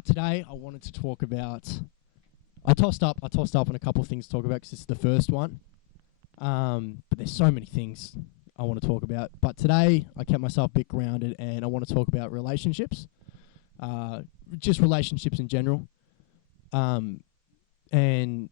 Today, I wanted to talk about. I tossed up on a couple of things to talk about because this is the first one. But there's so many things I want to talk about. But today, I kept myself a bit grounded, and I want to talk about relationships. Just relationships in general, and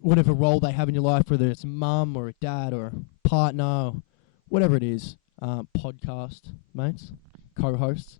whatever role they have in your life, whether it's a mum or a dad or a partner, or whatever it is, podcast mates, co-hosts,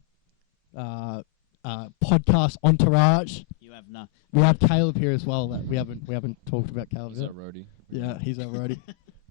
podcast entourage. You have no. We have Caleb here as well. That we haven't talked about Caleb he's yet. our roadie. Yeah, he's our roadie.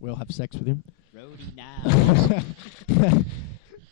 We'll have sex with him. Roadie now.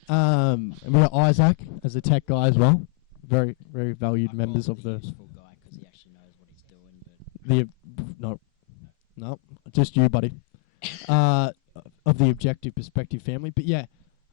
And we got Isaac as a tech guy as well. Very, very valued members of the. Useful guy because he actually knows what he's doing. But No, just you, buddy. Of the objective perspective family, but yeah,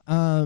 I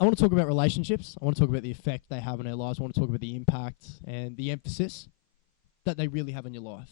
want to talk about relationships. I want to talk about the effect they have on our lives. I want to talk about the impact and the emphasis that they really have in your life.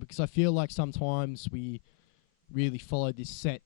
Because I feel like sometimes we really follow this set,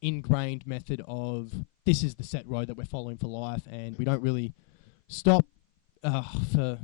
ingrained method of this is the set road that we're following for life, and we don't really stop, for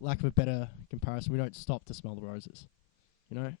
lack of a better comparison, we don't stop to smell the roses, you know.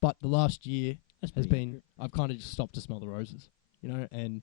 But the last year has been, I've kind of just stopped to smell the roses, you know, and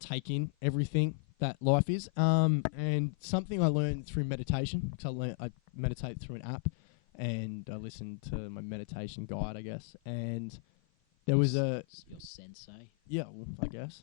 take in everything that life is. And something I learned through meditation, because I meditate through an app, and I listened to my meditation guide, I guess, and there was your sensei. Yeah, well, I guess.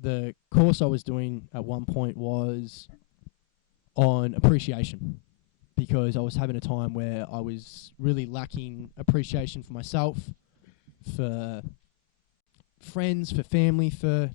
The course I was doing at one point was on appreciation, because I was having a time where I was really lacking appreciation for myself, for friends, for family, for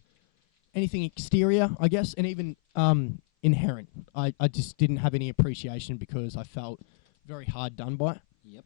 anything exterior, I guess, and even inherent. I just didn't have any appreciation because I felt very hard done by. Yep.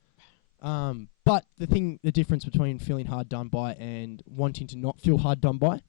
But the difference between feeling hard done by and wanting to not feel hard done by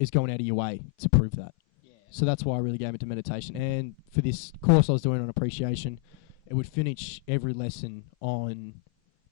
is going out of your way to prove that. Yeah. So that's why I really gave it to meditation. And for this course I was doing on appreciation, it would finish every lesson on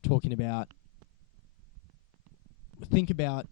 talking about, think about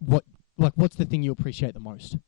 what's the thing you appreciate the most. Yep.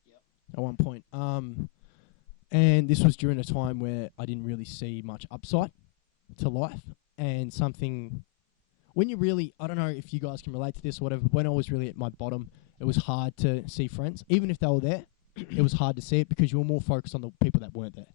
At one point. And this was during a time where I didn't really see much upside to life, and something when you really, I don't know if you guys can relate to this or whatever, but when I was really at my bottom, it was hard to see friends. Even if they were there, it was hard to see it because you were more focused on the people that weren't there.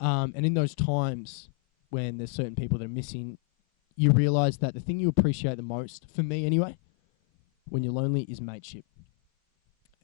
And in those times when there's certain people that are missing, you realise that the thing you appreciate the most, for me anyway, when you're lonely, is mateship.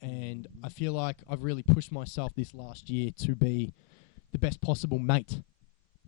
And I feel like I've really pushed myself this last year to be the best possible mate,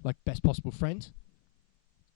like best possible friend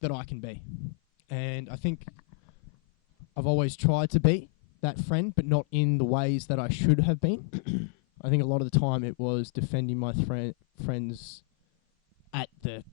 that I can be. And I think I've always tried to be that friend, but not in the ways that I should have been. I think a lot of the time it was defending my friends at the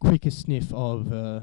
quickest sniff of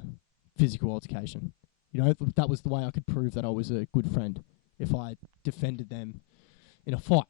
physical altercation. You know, that was the way I could prove that I was a good friend, if I defended them in a fight.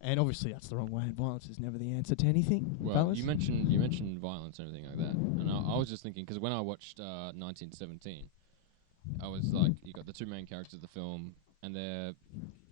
And obviously that's the wrong way. Violence is never the answer to anything. Well, fellas. you mentioned violence and everything like that, and I was just thinking, because when I watched 1917, I was like, you got the two main characters of the film, and they're,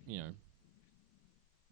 you know,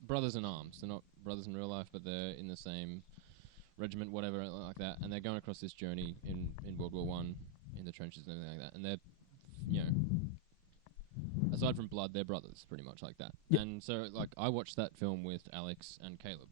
brothers in arms. They're not brothers in real life, but they're in the same regiment, whatever, like that, and they're going across this journey in World War One, in the trenches and everything like that, and they're aside from blood, they're brothers, pretty much like that. Yep. And so, like, I watched that film with Alex and Caleb,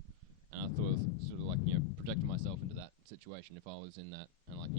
and I thought, sort of like, projecting myself into that situation if I was in that, and like,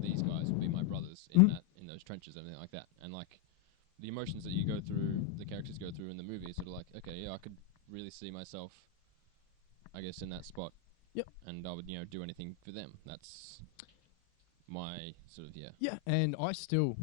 these guys would be my brothers in in those trenches, everything like that. And like, the emotions that you go through, the characters go through in the movie, sort of like, okay, yeah, I could really see myself, I guess, in that spot. Yep. And I would, do anything for them. That's my sort of, Yeah, and I still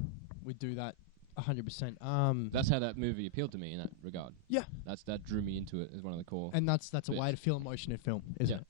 would do that 100%. That's how that movie appealed to me in that regard. Yeah. That drew me into it as one of the core. And that's a bits. way to feel emotion in film, isn't it?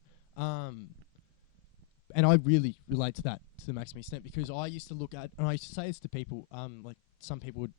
And I really relate to that to the maximum extent, because I used to look at, and I used to say this to people, like some people would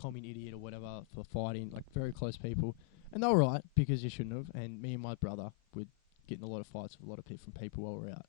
call me an idiot or whatever for fighting, like very close people, and they were right, because you shouldn't have. And me and my brother would get in a lot of fights with a lot of different people while we were out.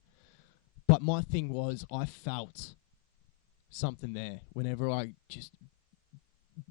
But my thing was, I felt something there whenever I just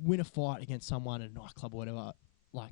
win a fight against someone at a nightclub or whatever, like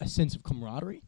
a sense of camaraderie.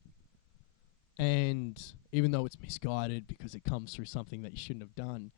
And even though it's misguided because it comes through something that you shouldn't have done,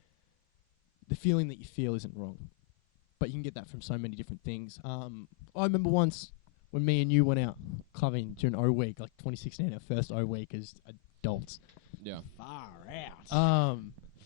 the feeling that you feel isn't wrong. But you can get that from so many different things. I remember once when me and you went out clubbing during O Week, like 2016, our first O Week as adults. Yeah. Far out. I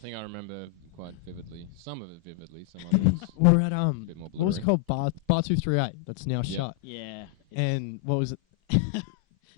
think I remember quite vividly. Some of it vividly, some of it we're at a bit more blurry. what was it called? Bar 238. That's now shut. Yeah. And what was it?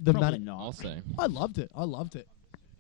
Probably not. I'll say. I loved it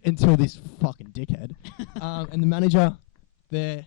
until this fucking dickhead. And the manager there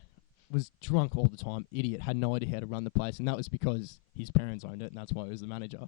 was drunk all the time, idiot, had no idea how to run the place, and that was because his parents owned it, and that's why he was the manager.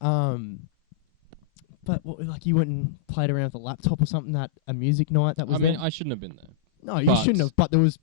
But like, you went and played around with a laptop or something at a music night that was there? I shouldn't have been there. No, you shouldn't have, but there was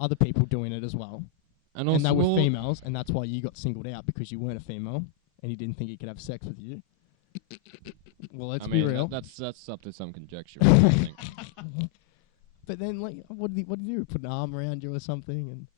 other people doing it as well. And also, they were females, and that's why you got singled out, because you weren't a female, and he didn't think he could have sex with you. Well, let's be real. That's up to some conjecture, I think. But then, like, what did he do? Put an arm around you or something?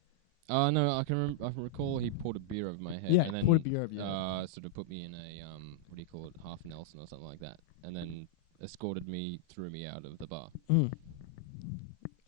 And no, I can recall he poured a beer over my head. Yeah, and then poured a beer over your head. Sort of put me in a what do you call it, half Nelson or something like that, and then escorted me, threw me out of the bar.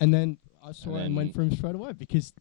And then I saw it and went for him straight away, because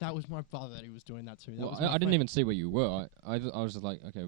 that was my brother that he was doing that to. Well, I didn't even see where you were. I was just like, okay,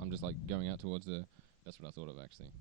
I'm just like going out towards the. That's what I thought of, actually.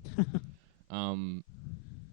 And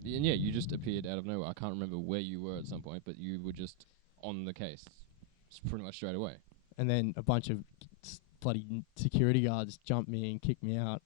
yeah, you just appeared out of nowhere. I can't remember where you were at some point, but you were just on the case, pretty much straight away. And then a bunch of bloody security guards jumped me and kicked me out.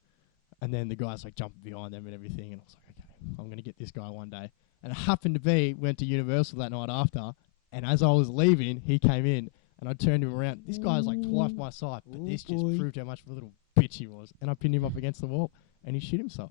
And then the guys like jumped behind them and everything. And I was like, okay, I'm going to get this guy one day. And it happened to be, went to Universal that night after. And as I was leaving, he came in and I turned him around. This guy's like twice my size, but this just proved how much of a little bitch he was. And I pinned him up against the wall and he shit himself.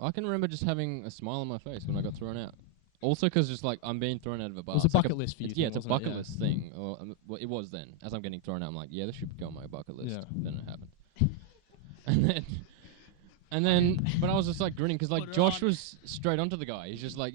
I can remember just having a smile on my face when I got thrown out. Also, because just like I'm being thrown out of a bar. It was a bucket list for you. Yeah, it's a bucket list thing. Or, well, it was then. As I'm getting thrown out, I'm like, yeah, this should go on my bucket list. Yeah. Then it happened. and then, but I was just like grinning because like Josh was straight onto the guy. He's just like,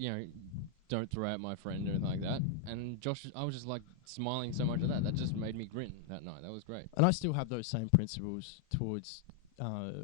don't throw out my friend or anything like that. And Josh, I was just like smiling so much at that. That just made me grin that night. That was great. And I still have those same principles towards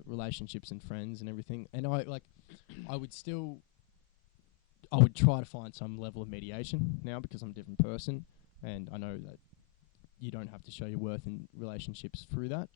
relationships and friends and everything. And I would try to find some level of mediation now, because I'm a different person, and I know that you don't have to show your worth in relationships through that.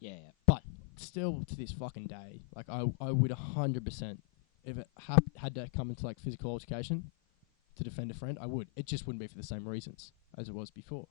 Yeah. But still, to this fucking day, like I would 100%, if it had to come into like physical altercation to defend a friend, I would. It just wouldn't be for the same reasons as it was before.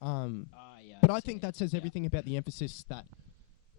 But I think that says everything about the emphasis that,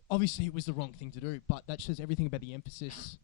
obviously it was the wrong thing to do, but that says everything about the emphasis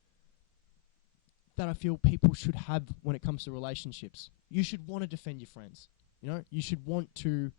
that I feel people should have when it comes to relationships. You should want to defend your friends. You should want to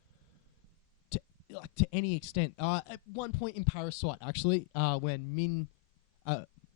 any extent. At one point in Parasite, actually, when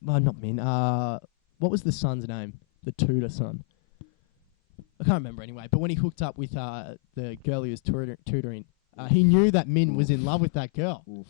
not Min, what was the son's name? The tutor son. I can't remember anyway, but when he hooked up with the girl he was tutoring, he knew that Min was in love with that girl. Oof.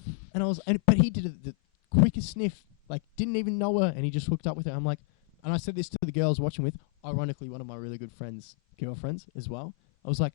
But he did the quickest sniff, like didn't even know her, and he just hooked up with her. I'm like, and I said this to the girl I was watching with, ironically one of my really good friends' girlfriends as well. I was like,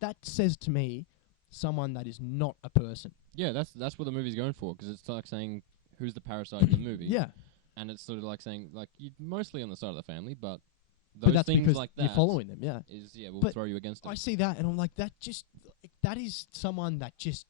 that says to me someone that is not a person. Yeah, that's what the movie's going for, because it's like saying who's the parasite in the movie. Yeah. And it's sort of like saying, like, you're mostly on the side of the family, but those that's things because like that you're following them, yeah. we'll but throw you against them. I see that, and I'm like, that is someone that just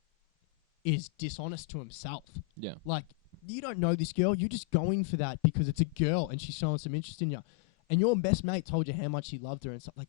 is dishonest to himself. Yeah. Like, you don't know this girl. You're just going for that because it's a girl and she's showing some interest in you. And your best mate told you how much he loved her and stuff. Like,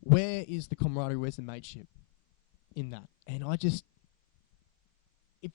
where is the camaraderie? Where's the mateship in that? And I just...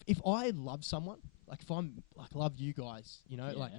If I love someone, like if I'm like love you guys, you know, like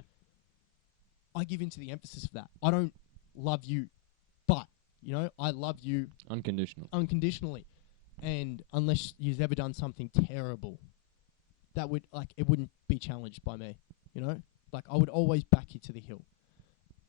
I give into the emphasis of that. I don't love you, but you know, I love you unconditionally. And unless you've ever done something terrible, that would like it wouldn't be challenged by me, you know. Like I would always back you to the hill.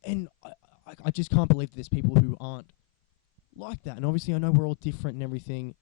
And I just can't believe there's people who aren't like that. And obviously, I know we're all different and everything,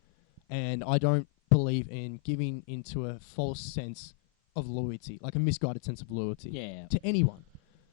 and I don't believe in giving into a false sense of loyalty, like a misguided sense of loyalty to anyone.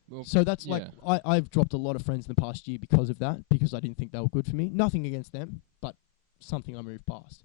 Well, so that's like I've dropped a lot of friends in the past year because of that, because I didn't think they were good for me. Nothing against them, but something I moved past.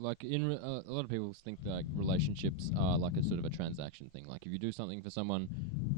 Like a lot of people think that like relationships are like a sort of a transaction thing. Like if you do something for someone,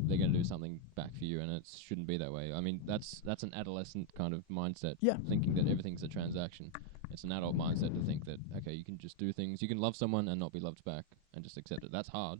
they're going to do something back for you, and it shouldn't be that way. I mean, that's an adolescent kind of mindset, thinking that everything's a transaction. It's an adult mindset to think that, okay, you can just do things. You can love someone and not be loved back and just accept it. That's hard,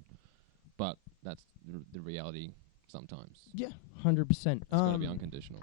but that's the reality sometimes. Yeah, 100%. It's got to be unconditional.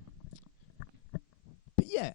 But yeah,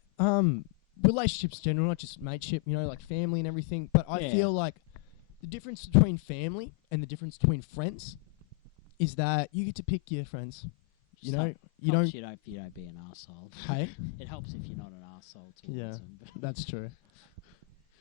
relationships in general, not just mateship, you know, like family and everything. But I feel like the difference between family and the difference between friends is that you get to pick your friends. You know, you don't be an arsehole. Hey? It helps if you're not an arsehole towards them. That's true.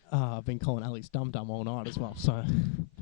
I've been calling Alex dumb all night as well, so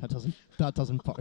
that doesn't.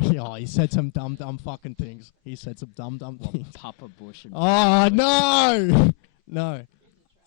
He said some dumb fucking things. He said some dumb things. Papa Bush and no.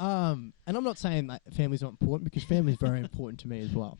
And I'm not saying that family's not important, because family is very important to me as well.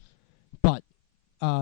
But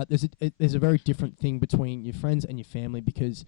there's a very different thing between your friends and your family, because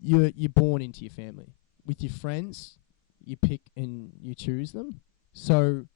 you're born into your family. With your friends, you pick and you choose them. So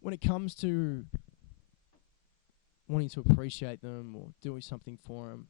when it comes to wanting to appreciate them or doing something for them,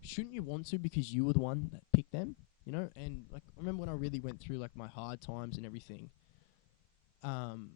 shouldn't you want to, because you were the one that picked them, you know? And like, I remember when I really went through like my hard times and everything. And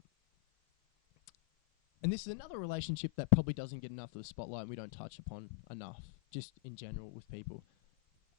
this is another relationship that probably doesn't get enough of the spotlight, and we don't touch upon enough, just in general with people.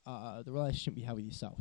The relationship you have with yourself.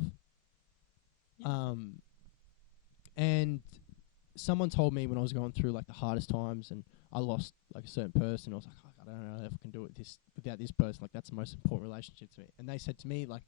And someone told me when I was going through like the hardest times and I lost like a certain person, I was like, I don't know if I can do it without this person. Like, that's the most important relationship to me. And they said to me, like,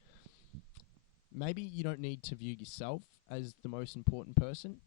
maybe you don't need to view yourself as the most important person,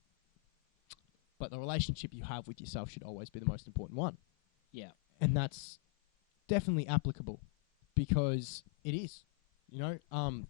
but the relationship you have with yourself should always be the most important one. Yeah. And that's definitely applicable, because it is. You know,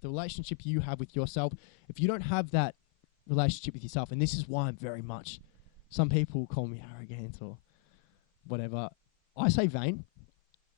the relationship you have with yourself, if you don't have that relationship with yourself, and this is why I'm very much, some people call me arrogant or whatever. I say vain,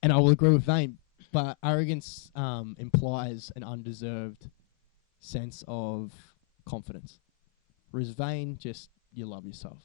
and I will agree with vain, but arrogance implies an undeserved sense of confidence. Whereas vain, just you love yourself.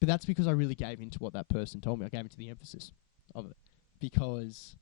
But that's because I really gave into what that person told me. I gave into the emphasis of it. Because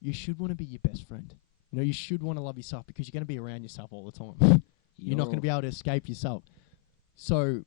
you should want to be your best friend. You know, you should want to love yourself, because you're going to be around yourself all the time. You're not going to be able to escape yourself. So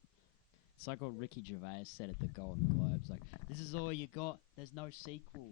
it's like what Ricky Gervais said at the Golden Globes. Like, this is all you got. There's no sequel.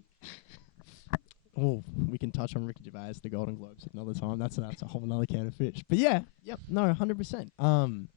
Oh, we can touch on Ricky Gervais, the Golden Globes, another time. That's a whole another can of fish. But yeah, no, 100%.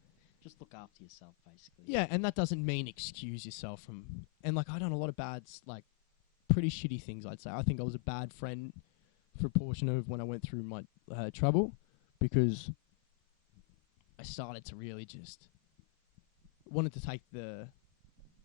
Just look after yourself, basically. Yeah, and that doesn't mean excuse yourself from... And, like, I've done a lot of like, pretty shitty things, I'd say. I think I was a bad friend for a portion of when I went through my trouble, because I started to really just... wanted to take the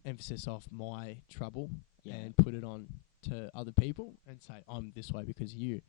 emphasis off my trouble and put it on to other people and say, I'm this way because of you.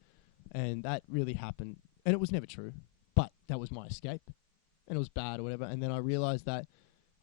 And that really happened. And it was never true, but that was my escape. And it was bad or whatever. And then I realized that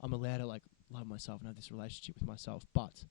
I'm allowed to like love myself and have this relationship with myself, but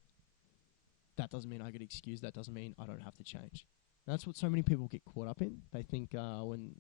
that doesn't mean I get excused. That doesn't mean I don't have to change. And that's what so many people get caught up in. They think when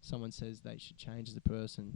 someone says they should change as a person,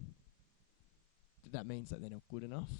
that means that they're not good enough.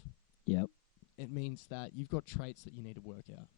Yep. It means that you've got traits that you need to work out.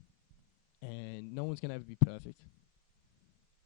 And no one's going to ever be perfect.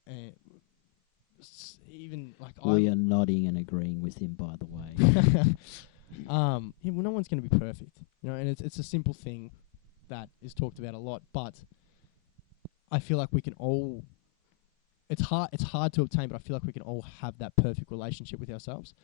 And even like we are nodding and agreeing with him, by the way. Well, no one's going to be perfect, you know, and it's a simple thing that is talked about a lot. But I feel like we can all. It's hard to obtain, but I feel like we can all have that perfect relationship with ourselves,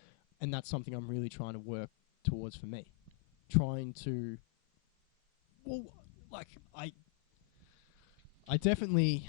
and that's something I'm really trying to work towards for me. Trying to, well, like I definitely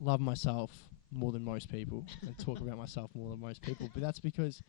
love myself more than most people and talk about myself more than most people, but that's because,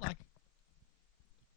like,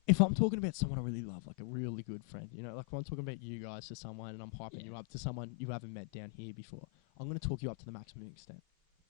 if I'm talking about someone I really love, like a really good friend, you know, like if I'm talking about you guys to someone and I'm hyping you up to someone you haven't met down here before, I'm going to talk you up to the maximum extent,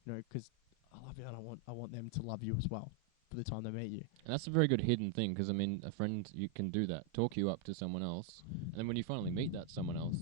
you know, because I love you and I want them to love you as well for the time they meet you. And that's a very good hidden thing, because I mean, a friend, you can do that, talk you up to someone else, and then when you finally meet that someone else,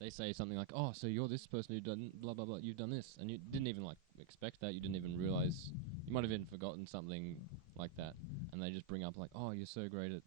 they say something like, "Oh, so you're this person who done blah blah blah. You've done this," and you didn't even like expect that. You didn't even realize. You might have even forgotten something like that, and they just bring up like, "Oh, you're so great at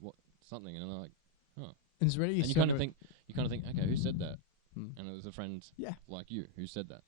what something," and they're like, "Oh." And it's really And you kind of think, okay, who said that? Mm. And it was a friend, like you, who said that.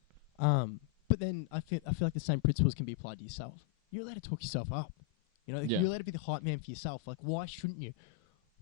But then I feel like the same principles can be applied to yourself. You're allowed to talk yourself up. You know, if you're allowed to be the hype man for yourself. Like, why shouldn't you?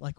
Like,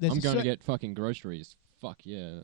I'm going to get fucking groceries. Fuck yeah.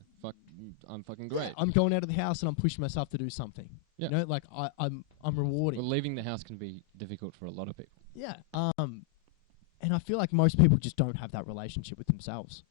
I'm fucking great. Yeah, I'm going out of the house and I'm pushing myself to do something. Yeah. You know, like I'm rewarding. Well, leaving the house can be difficult for a lot of people. Yeah. And I feel like most people just don't have that relationship with themselves.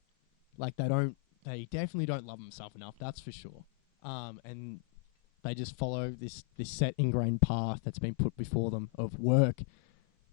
Like they definitely don't love themselves enough, that's for sure. And they just follow this set ingrained path that's been put before them of work,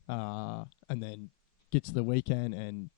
and then get to the weekend and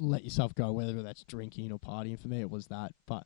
let yourself go, whether that's drinking or partying. For me, it was that. But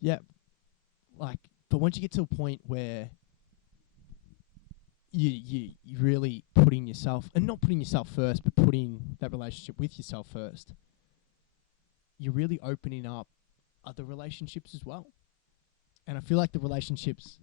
yeah, but once you get to a point where you really putting yourself, and not putting yourself first, but putting that relationship with yourself first, you're really opening up other relationships as well. And I feel like the relationships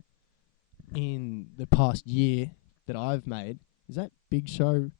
in the past year that I've made, is that Big Show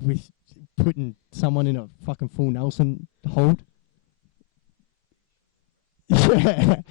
with putting someone in a fucking full Nelson hold? Yeah.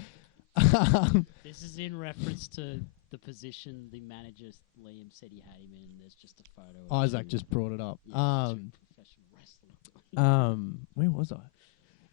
This is in reference to the position the manager Liam said he had him in. There's just a photo of Isaac just brought it up. Yeah, professional wrestler. Where was I?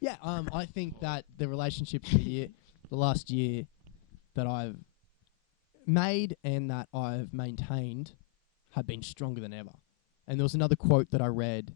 Yeah, I think that the relationships the last year that I've made and that I've maintained have been stronger than ever. And there was another quote that I read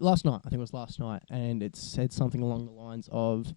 last night, and it said something along the lines of,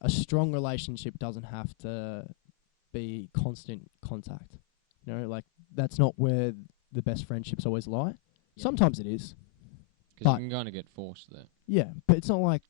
a strong relationship doesn't have to be constant contact. You know, like, that's not where the best friendships always lie. Yep. Sometimes it is. Because you can kind of get forced there. Yeah, but it's not like,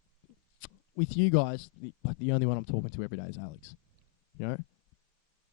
with you guys, the only one I'm talking to every day is Alex. You know?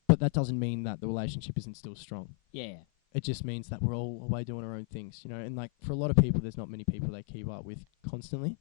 But that doesn't mean that the relationship isn't still strong. Yeah. It just means that we're all away doing our own things, you know? And, like, for a lot of people, there's not many people they keep up with constantly.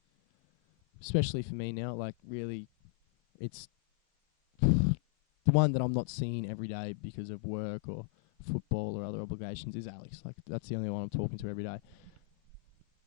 Especially for me now, like, really, it's the one that I'm not seeing every day because of work or football or other obligations is Alex. Like, that's the only one I'm talking to every day.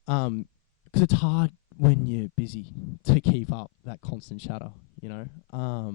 'Cause it's hard when you're busy to keep up that constant chatter, you know? I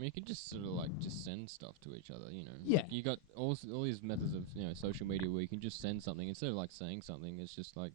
mean, you can just sort of like just send stuff to each other, you know? Yeah. Like you got all these methods of, social media where you can just send something. Instead of like saying something, it's just like,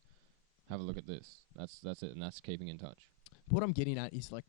have a look at this. That's it, and that's keeping in touch. What I'm getting at is, like,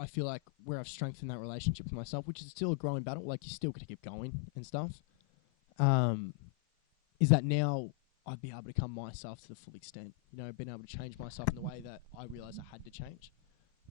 I feel like where I've strengthened that relationship with myself, which is still a growing battle, like, you still got to keep going and stuff, is that now I've been able to become myself to the full extent. You know, been able to change myself in the way that I realised I had to change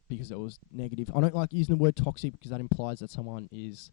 because it was negative. I don't like using the word toxic because that implies that someone is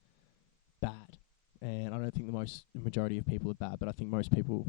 bad. And I don't think the majority of people are bad, but I think most people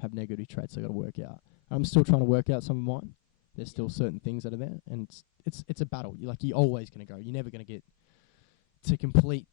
have negative traits they got to work out. I'm still trying to work out some of mine. There's still certain things that are there, and it's a battle. You're always going to go. You're never going to get to complete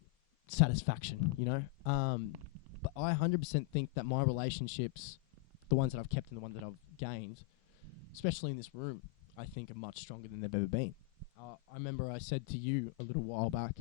satisfaction, you know? But I 100% think that my relationships, the ones that I've kept and the ones that I've gained, especially in this room, I think are much stronger than they've ever been. I remember I said to you a little while back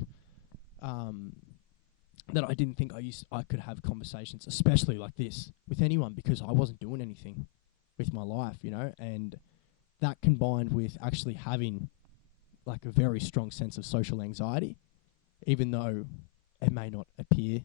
that I didn't think I could have conversations, especially like this, with anyone because I wasn't doing anything with my life, you know? And that combined with actually having like a very strong sense of social anxiety, even though it may not appear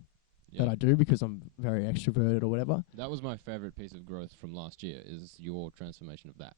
that I do because I'm very extroverted or whatever. That was my favourite piece of growth from last year, is your transformation of that.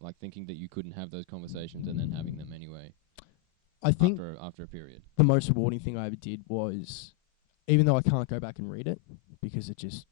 Like thinking that you couldn't have those conversations and then having them anyway. I think after a period. the most rewarding thing I ever did was, even though I can't go back and read it because it's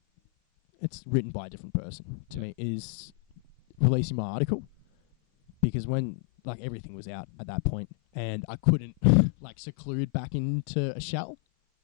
written by a different person to me, is releasing my article. Because when like everything was out at that point and I couldn't like seclude back into a shell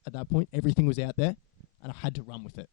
at that point, everything was out there and I had to run with it.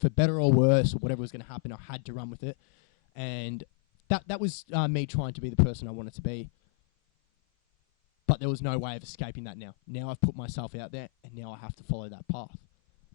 For better or worse or whatever was going to happen, I had to run with it. And that was me trying to be the person I wanted to be. But there was no way of escaping that now. Now I've put myself out there and now I have to follow that path.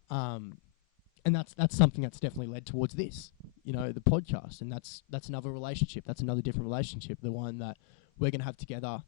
And that's something that's definitely led towards this, the podcast. And that's another relationship. That's another different relationship, the one that we're going to have together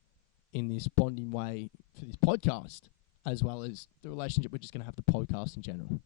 in this bonding way for this podcast, as well as the relationship we're just going to have the podcast in general.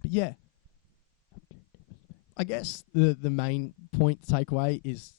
But yeah, I guess the main point takeaway is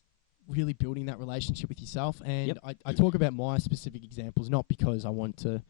really building that relationship with yourself. And I talk about my specific examples, not because I want to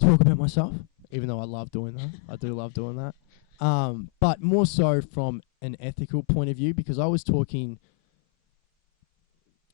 talk about myself, even though I love doing that. I do love doing that. But more so from an ethical point of view, because I was talking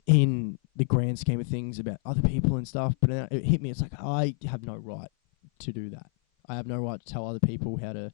in the grand scheme of things about other people and stuff, but it hit me. It's like, I have no right to do that. I have no right to tell other people how to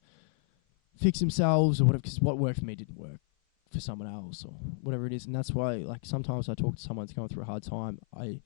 fix themselves or whatever, because what worked for me didn't work for someone else or whatever it is. And that's why, like, sometimes I talk to someone who's going through a hard time. I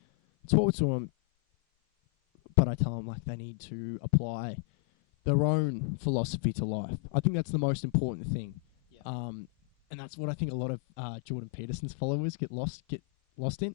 talk to them, but I tell them, like, they need to apply their own philosophy to life. I think that's the most important thing. Yeah. And that's what I think a lot of Jordan Peterson's followers get lost in.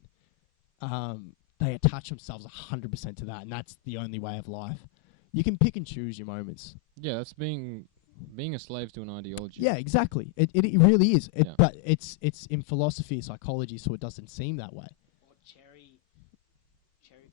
They attach themselves 100% to that, and that's the only way of life. You can pick and choose your moments. Yeah, that's being a slave to an ideology. Yeah, exactly. It really is. But it's in philosophy, psychology, so it doesn't seem that way. Or cherry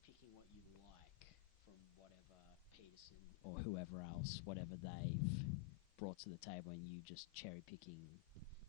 picking what you like from whatever Peterson or whoever else, whatever they've brought to the table, and you just cherry picking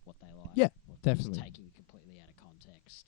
what they like. Yeah, or definitely. Just taking it completely out of context.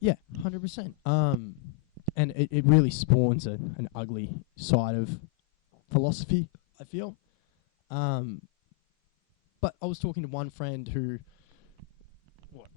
Yeah, 100%. And it really spawns an ugly side of philosophy, I feel. But I was talking to one friend who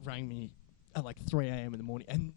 rang me at like 3 a.m. in the morning, and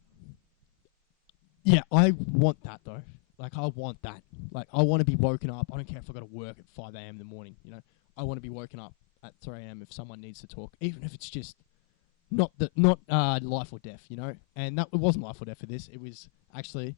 yeah, I want that though. Like, I want that. Like, I want to be woken up. I don't care if I got to work at 5 a.m. in the morning. I want to be woken up at 3 a.m. if someone needs to talk, even if it's just not life or death. And it wasn't life or death for this. It was actually,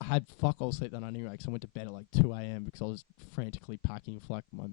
I had fuck all sleep that night anyway, because I went to bed at like 2 a.m. because I was frantically packing for like my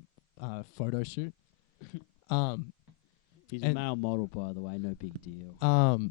photo shoot. He's a male model, by the way. No big deal.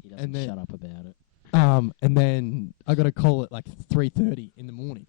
He doesn't shut up about it. And then I got a call at like 3:30 in the morning,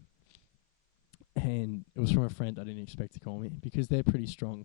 and it was from a friend I didn't expect to call me because they're pretty strong,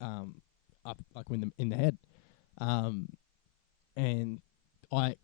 up like in the head, and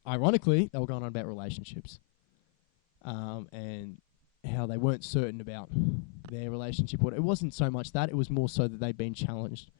ironically they were going on about relationships, and how they weren't certain about their relationship. It wasn't so much that, it was more so that they'd been challenged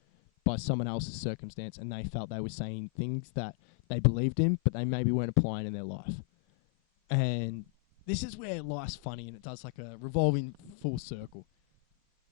by someone else's circumstance and they felt they were saying things that they believed in, but they maybe weren't applying in their life. And this is where life's funny, and it does like a revolving full circle.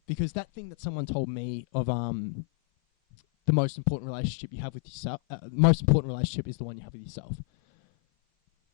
Because that thing that someone told me of the most important relationship you have with yourself, most important relationship is the one you have with yourself.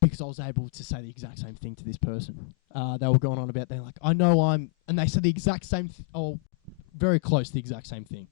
Because I was able to say the exact same thing to this person. They were going on about, they're like, I know and they said the exact same, very close to the exact same thing.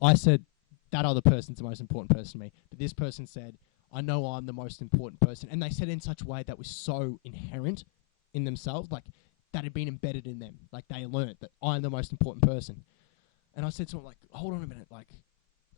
I said, that other person's the most important person to me. But this person said, I know I'm the most important person. And they said it in such a way that was so inherent in themselves, like that had been embedded in them. Like they learnt that I'm the most important person. And I said to them, like, hold on a minute. Like,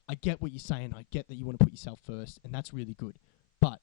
I get what you're saying. I get that you want to put yourself first, and that's really good. But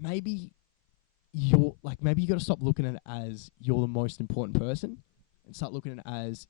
maybe you got to stop looking at it as you're the most important person and start looking at it as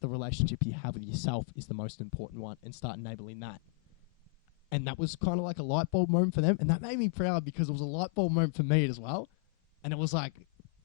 the relationship you have with yourself is the most important one, and start enabling that. And that was kind of like a light bulb moment for them, and that made me proud because it was a light bulb moment for me as well. And it was like,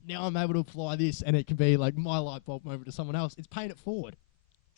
now I'm able to apply this, and it can be like my light bulb moment to someone else. It's paying it forward.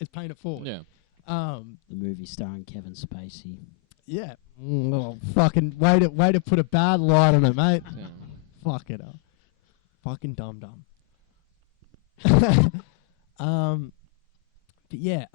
Yeah. The movie starring Kevin Spacey. Yeah. Fucking way to put a bad light on it, mate. Yeah. Fuck it up. Fucking dumb. But yeah.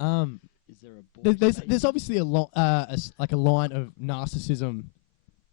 Is there a there's obviously like a line of narcissism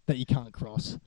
that you can't cross.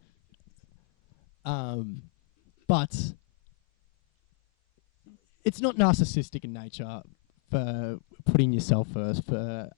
But it's not narcissistic in nature for putting yourself first, for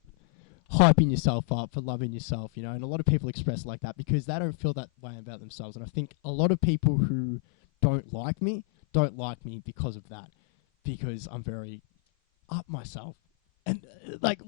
hyping yourself up, for loving yourself, you know. And a lot of people express like that because they don't feel that way about themselves. And I think a lot of people who don't like me because of that, because I'm very up myself. And like,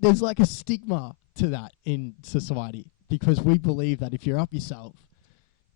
there's like a stigma to that in society because we believe that if you're up yourself,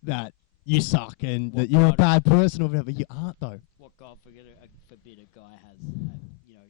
that you suck and that you're a bad person or whatever. You aren't, though. What God forbid a guy has,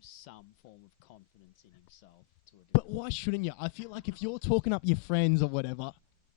some form of confidence in himself to a degree. But why shouldn't you? I feel like if you're talking up your friends or whatever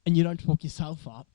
and you don't talk yourself up,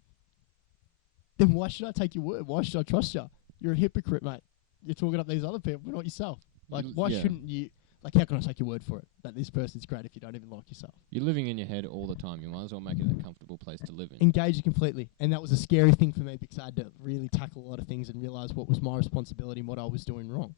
then why should I take your word? Why should I trust you? You're a hypocrite, mate. You're talking up these other people, but not yourself. Like, why shouldn't you? Like, how can I take your word for it that this person's great if you don't even like yourself? You're living in your head all the time. You might as well make it a comfortable place to live in. Engage it completely. And that was a scary thing for me because I had to really tackle a lot of things and realise what was my responsibility and what I was doing wrong.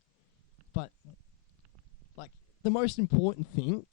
But, like, the most important thing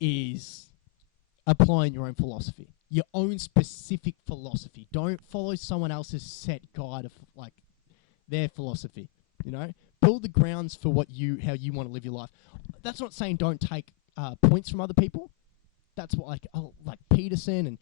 is applying your own philosophy. Your own specific philosophy. Don't follow someone else's set guide of, like, their philosophy, you know? Build the grounds for how you want to live your life. That's not saying don't take points from other people. That's what like Peterson and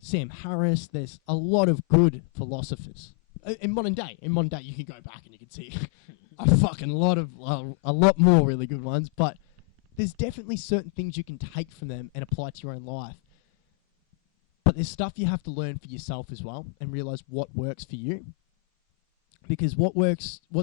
Sam Harris. There's a lot of good philosophers in modern day. In modern day, you can go back and you can see a lot more really good ones. But there's definitely certain things you can take from them and apply to your own life. But there's stuff you have to learn for yourself as well and realize what works for you. Because what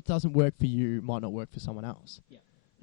doesn't work for you might not work for someone else. Yeah.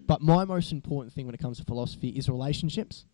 But my most important thing when it comes to philosophy is relationships,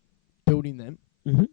building them, and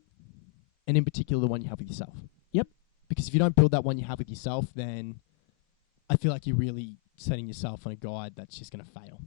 in particular the one you have with yourself. Yep. Because if you don't build that one you have with yourself, then I feel like you're really setting yourself on a guide that's just going to fail.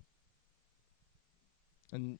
And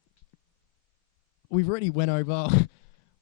we've already went over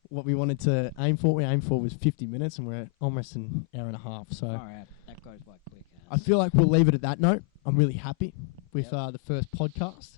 what we wanted to aim for. We aimed for was 50 minutes, and we're at almost an hour and a half. So all right, that goes by quick. I feel like we'll leave it at that note. I'm really happy with the first podcast.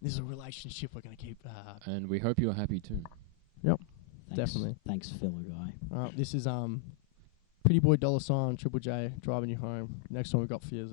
This is a relationship we're going to keep. And we hope you're happy too. Yep, definitely. Thanks, filler guy. This is Pretty Boy $, Triple J, driving you home. Next one we got for you is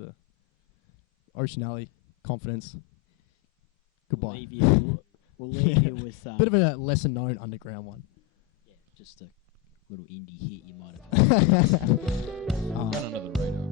Ocean Alley, Confidence. Goodbye. We'll leave you with... bit of a lesser-known underground one. Yeah, just a little indie hit you might have heard. Under the radar.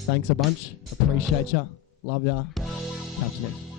Thanks a bunch. Appreciate ya. Love ya. Catch you next.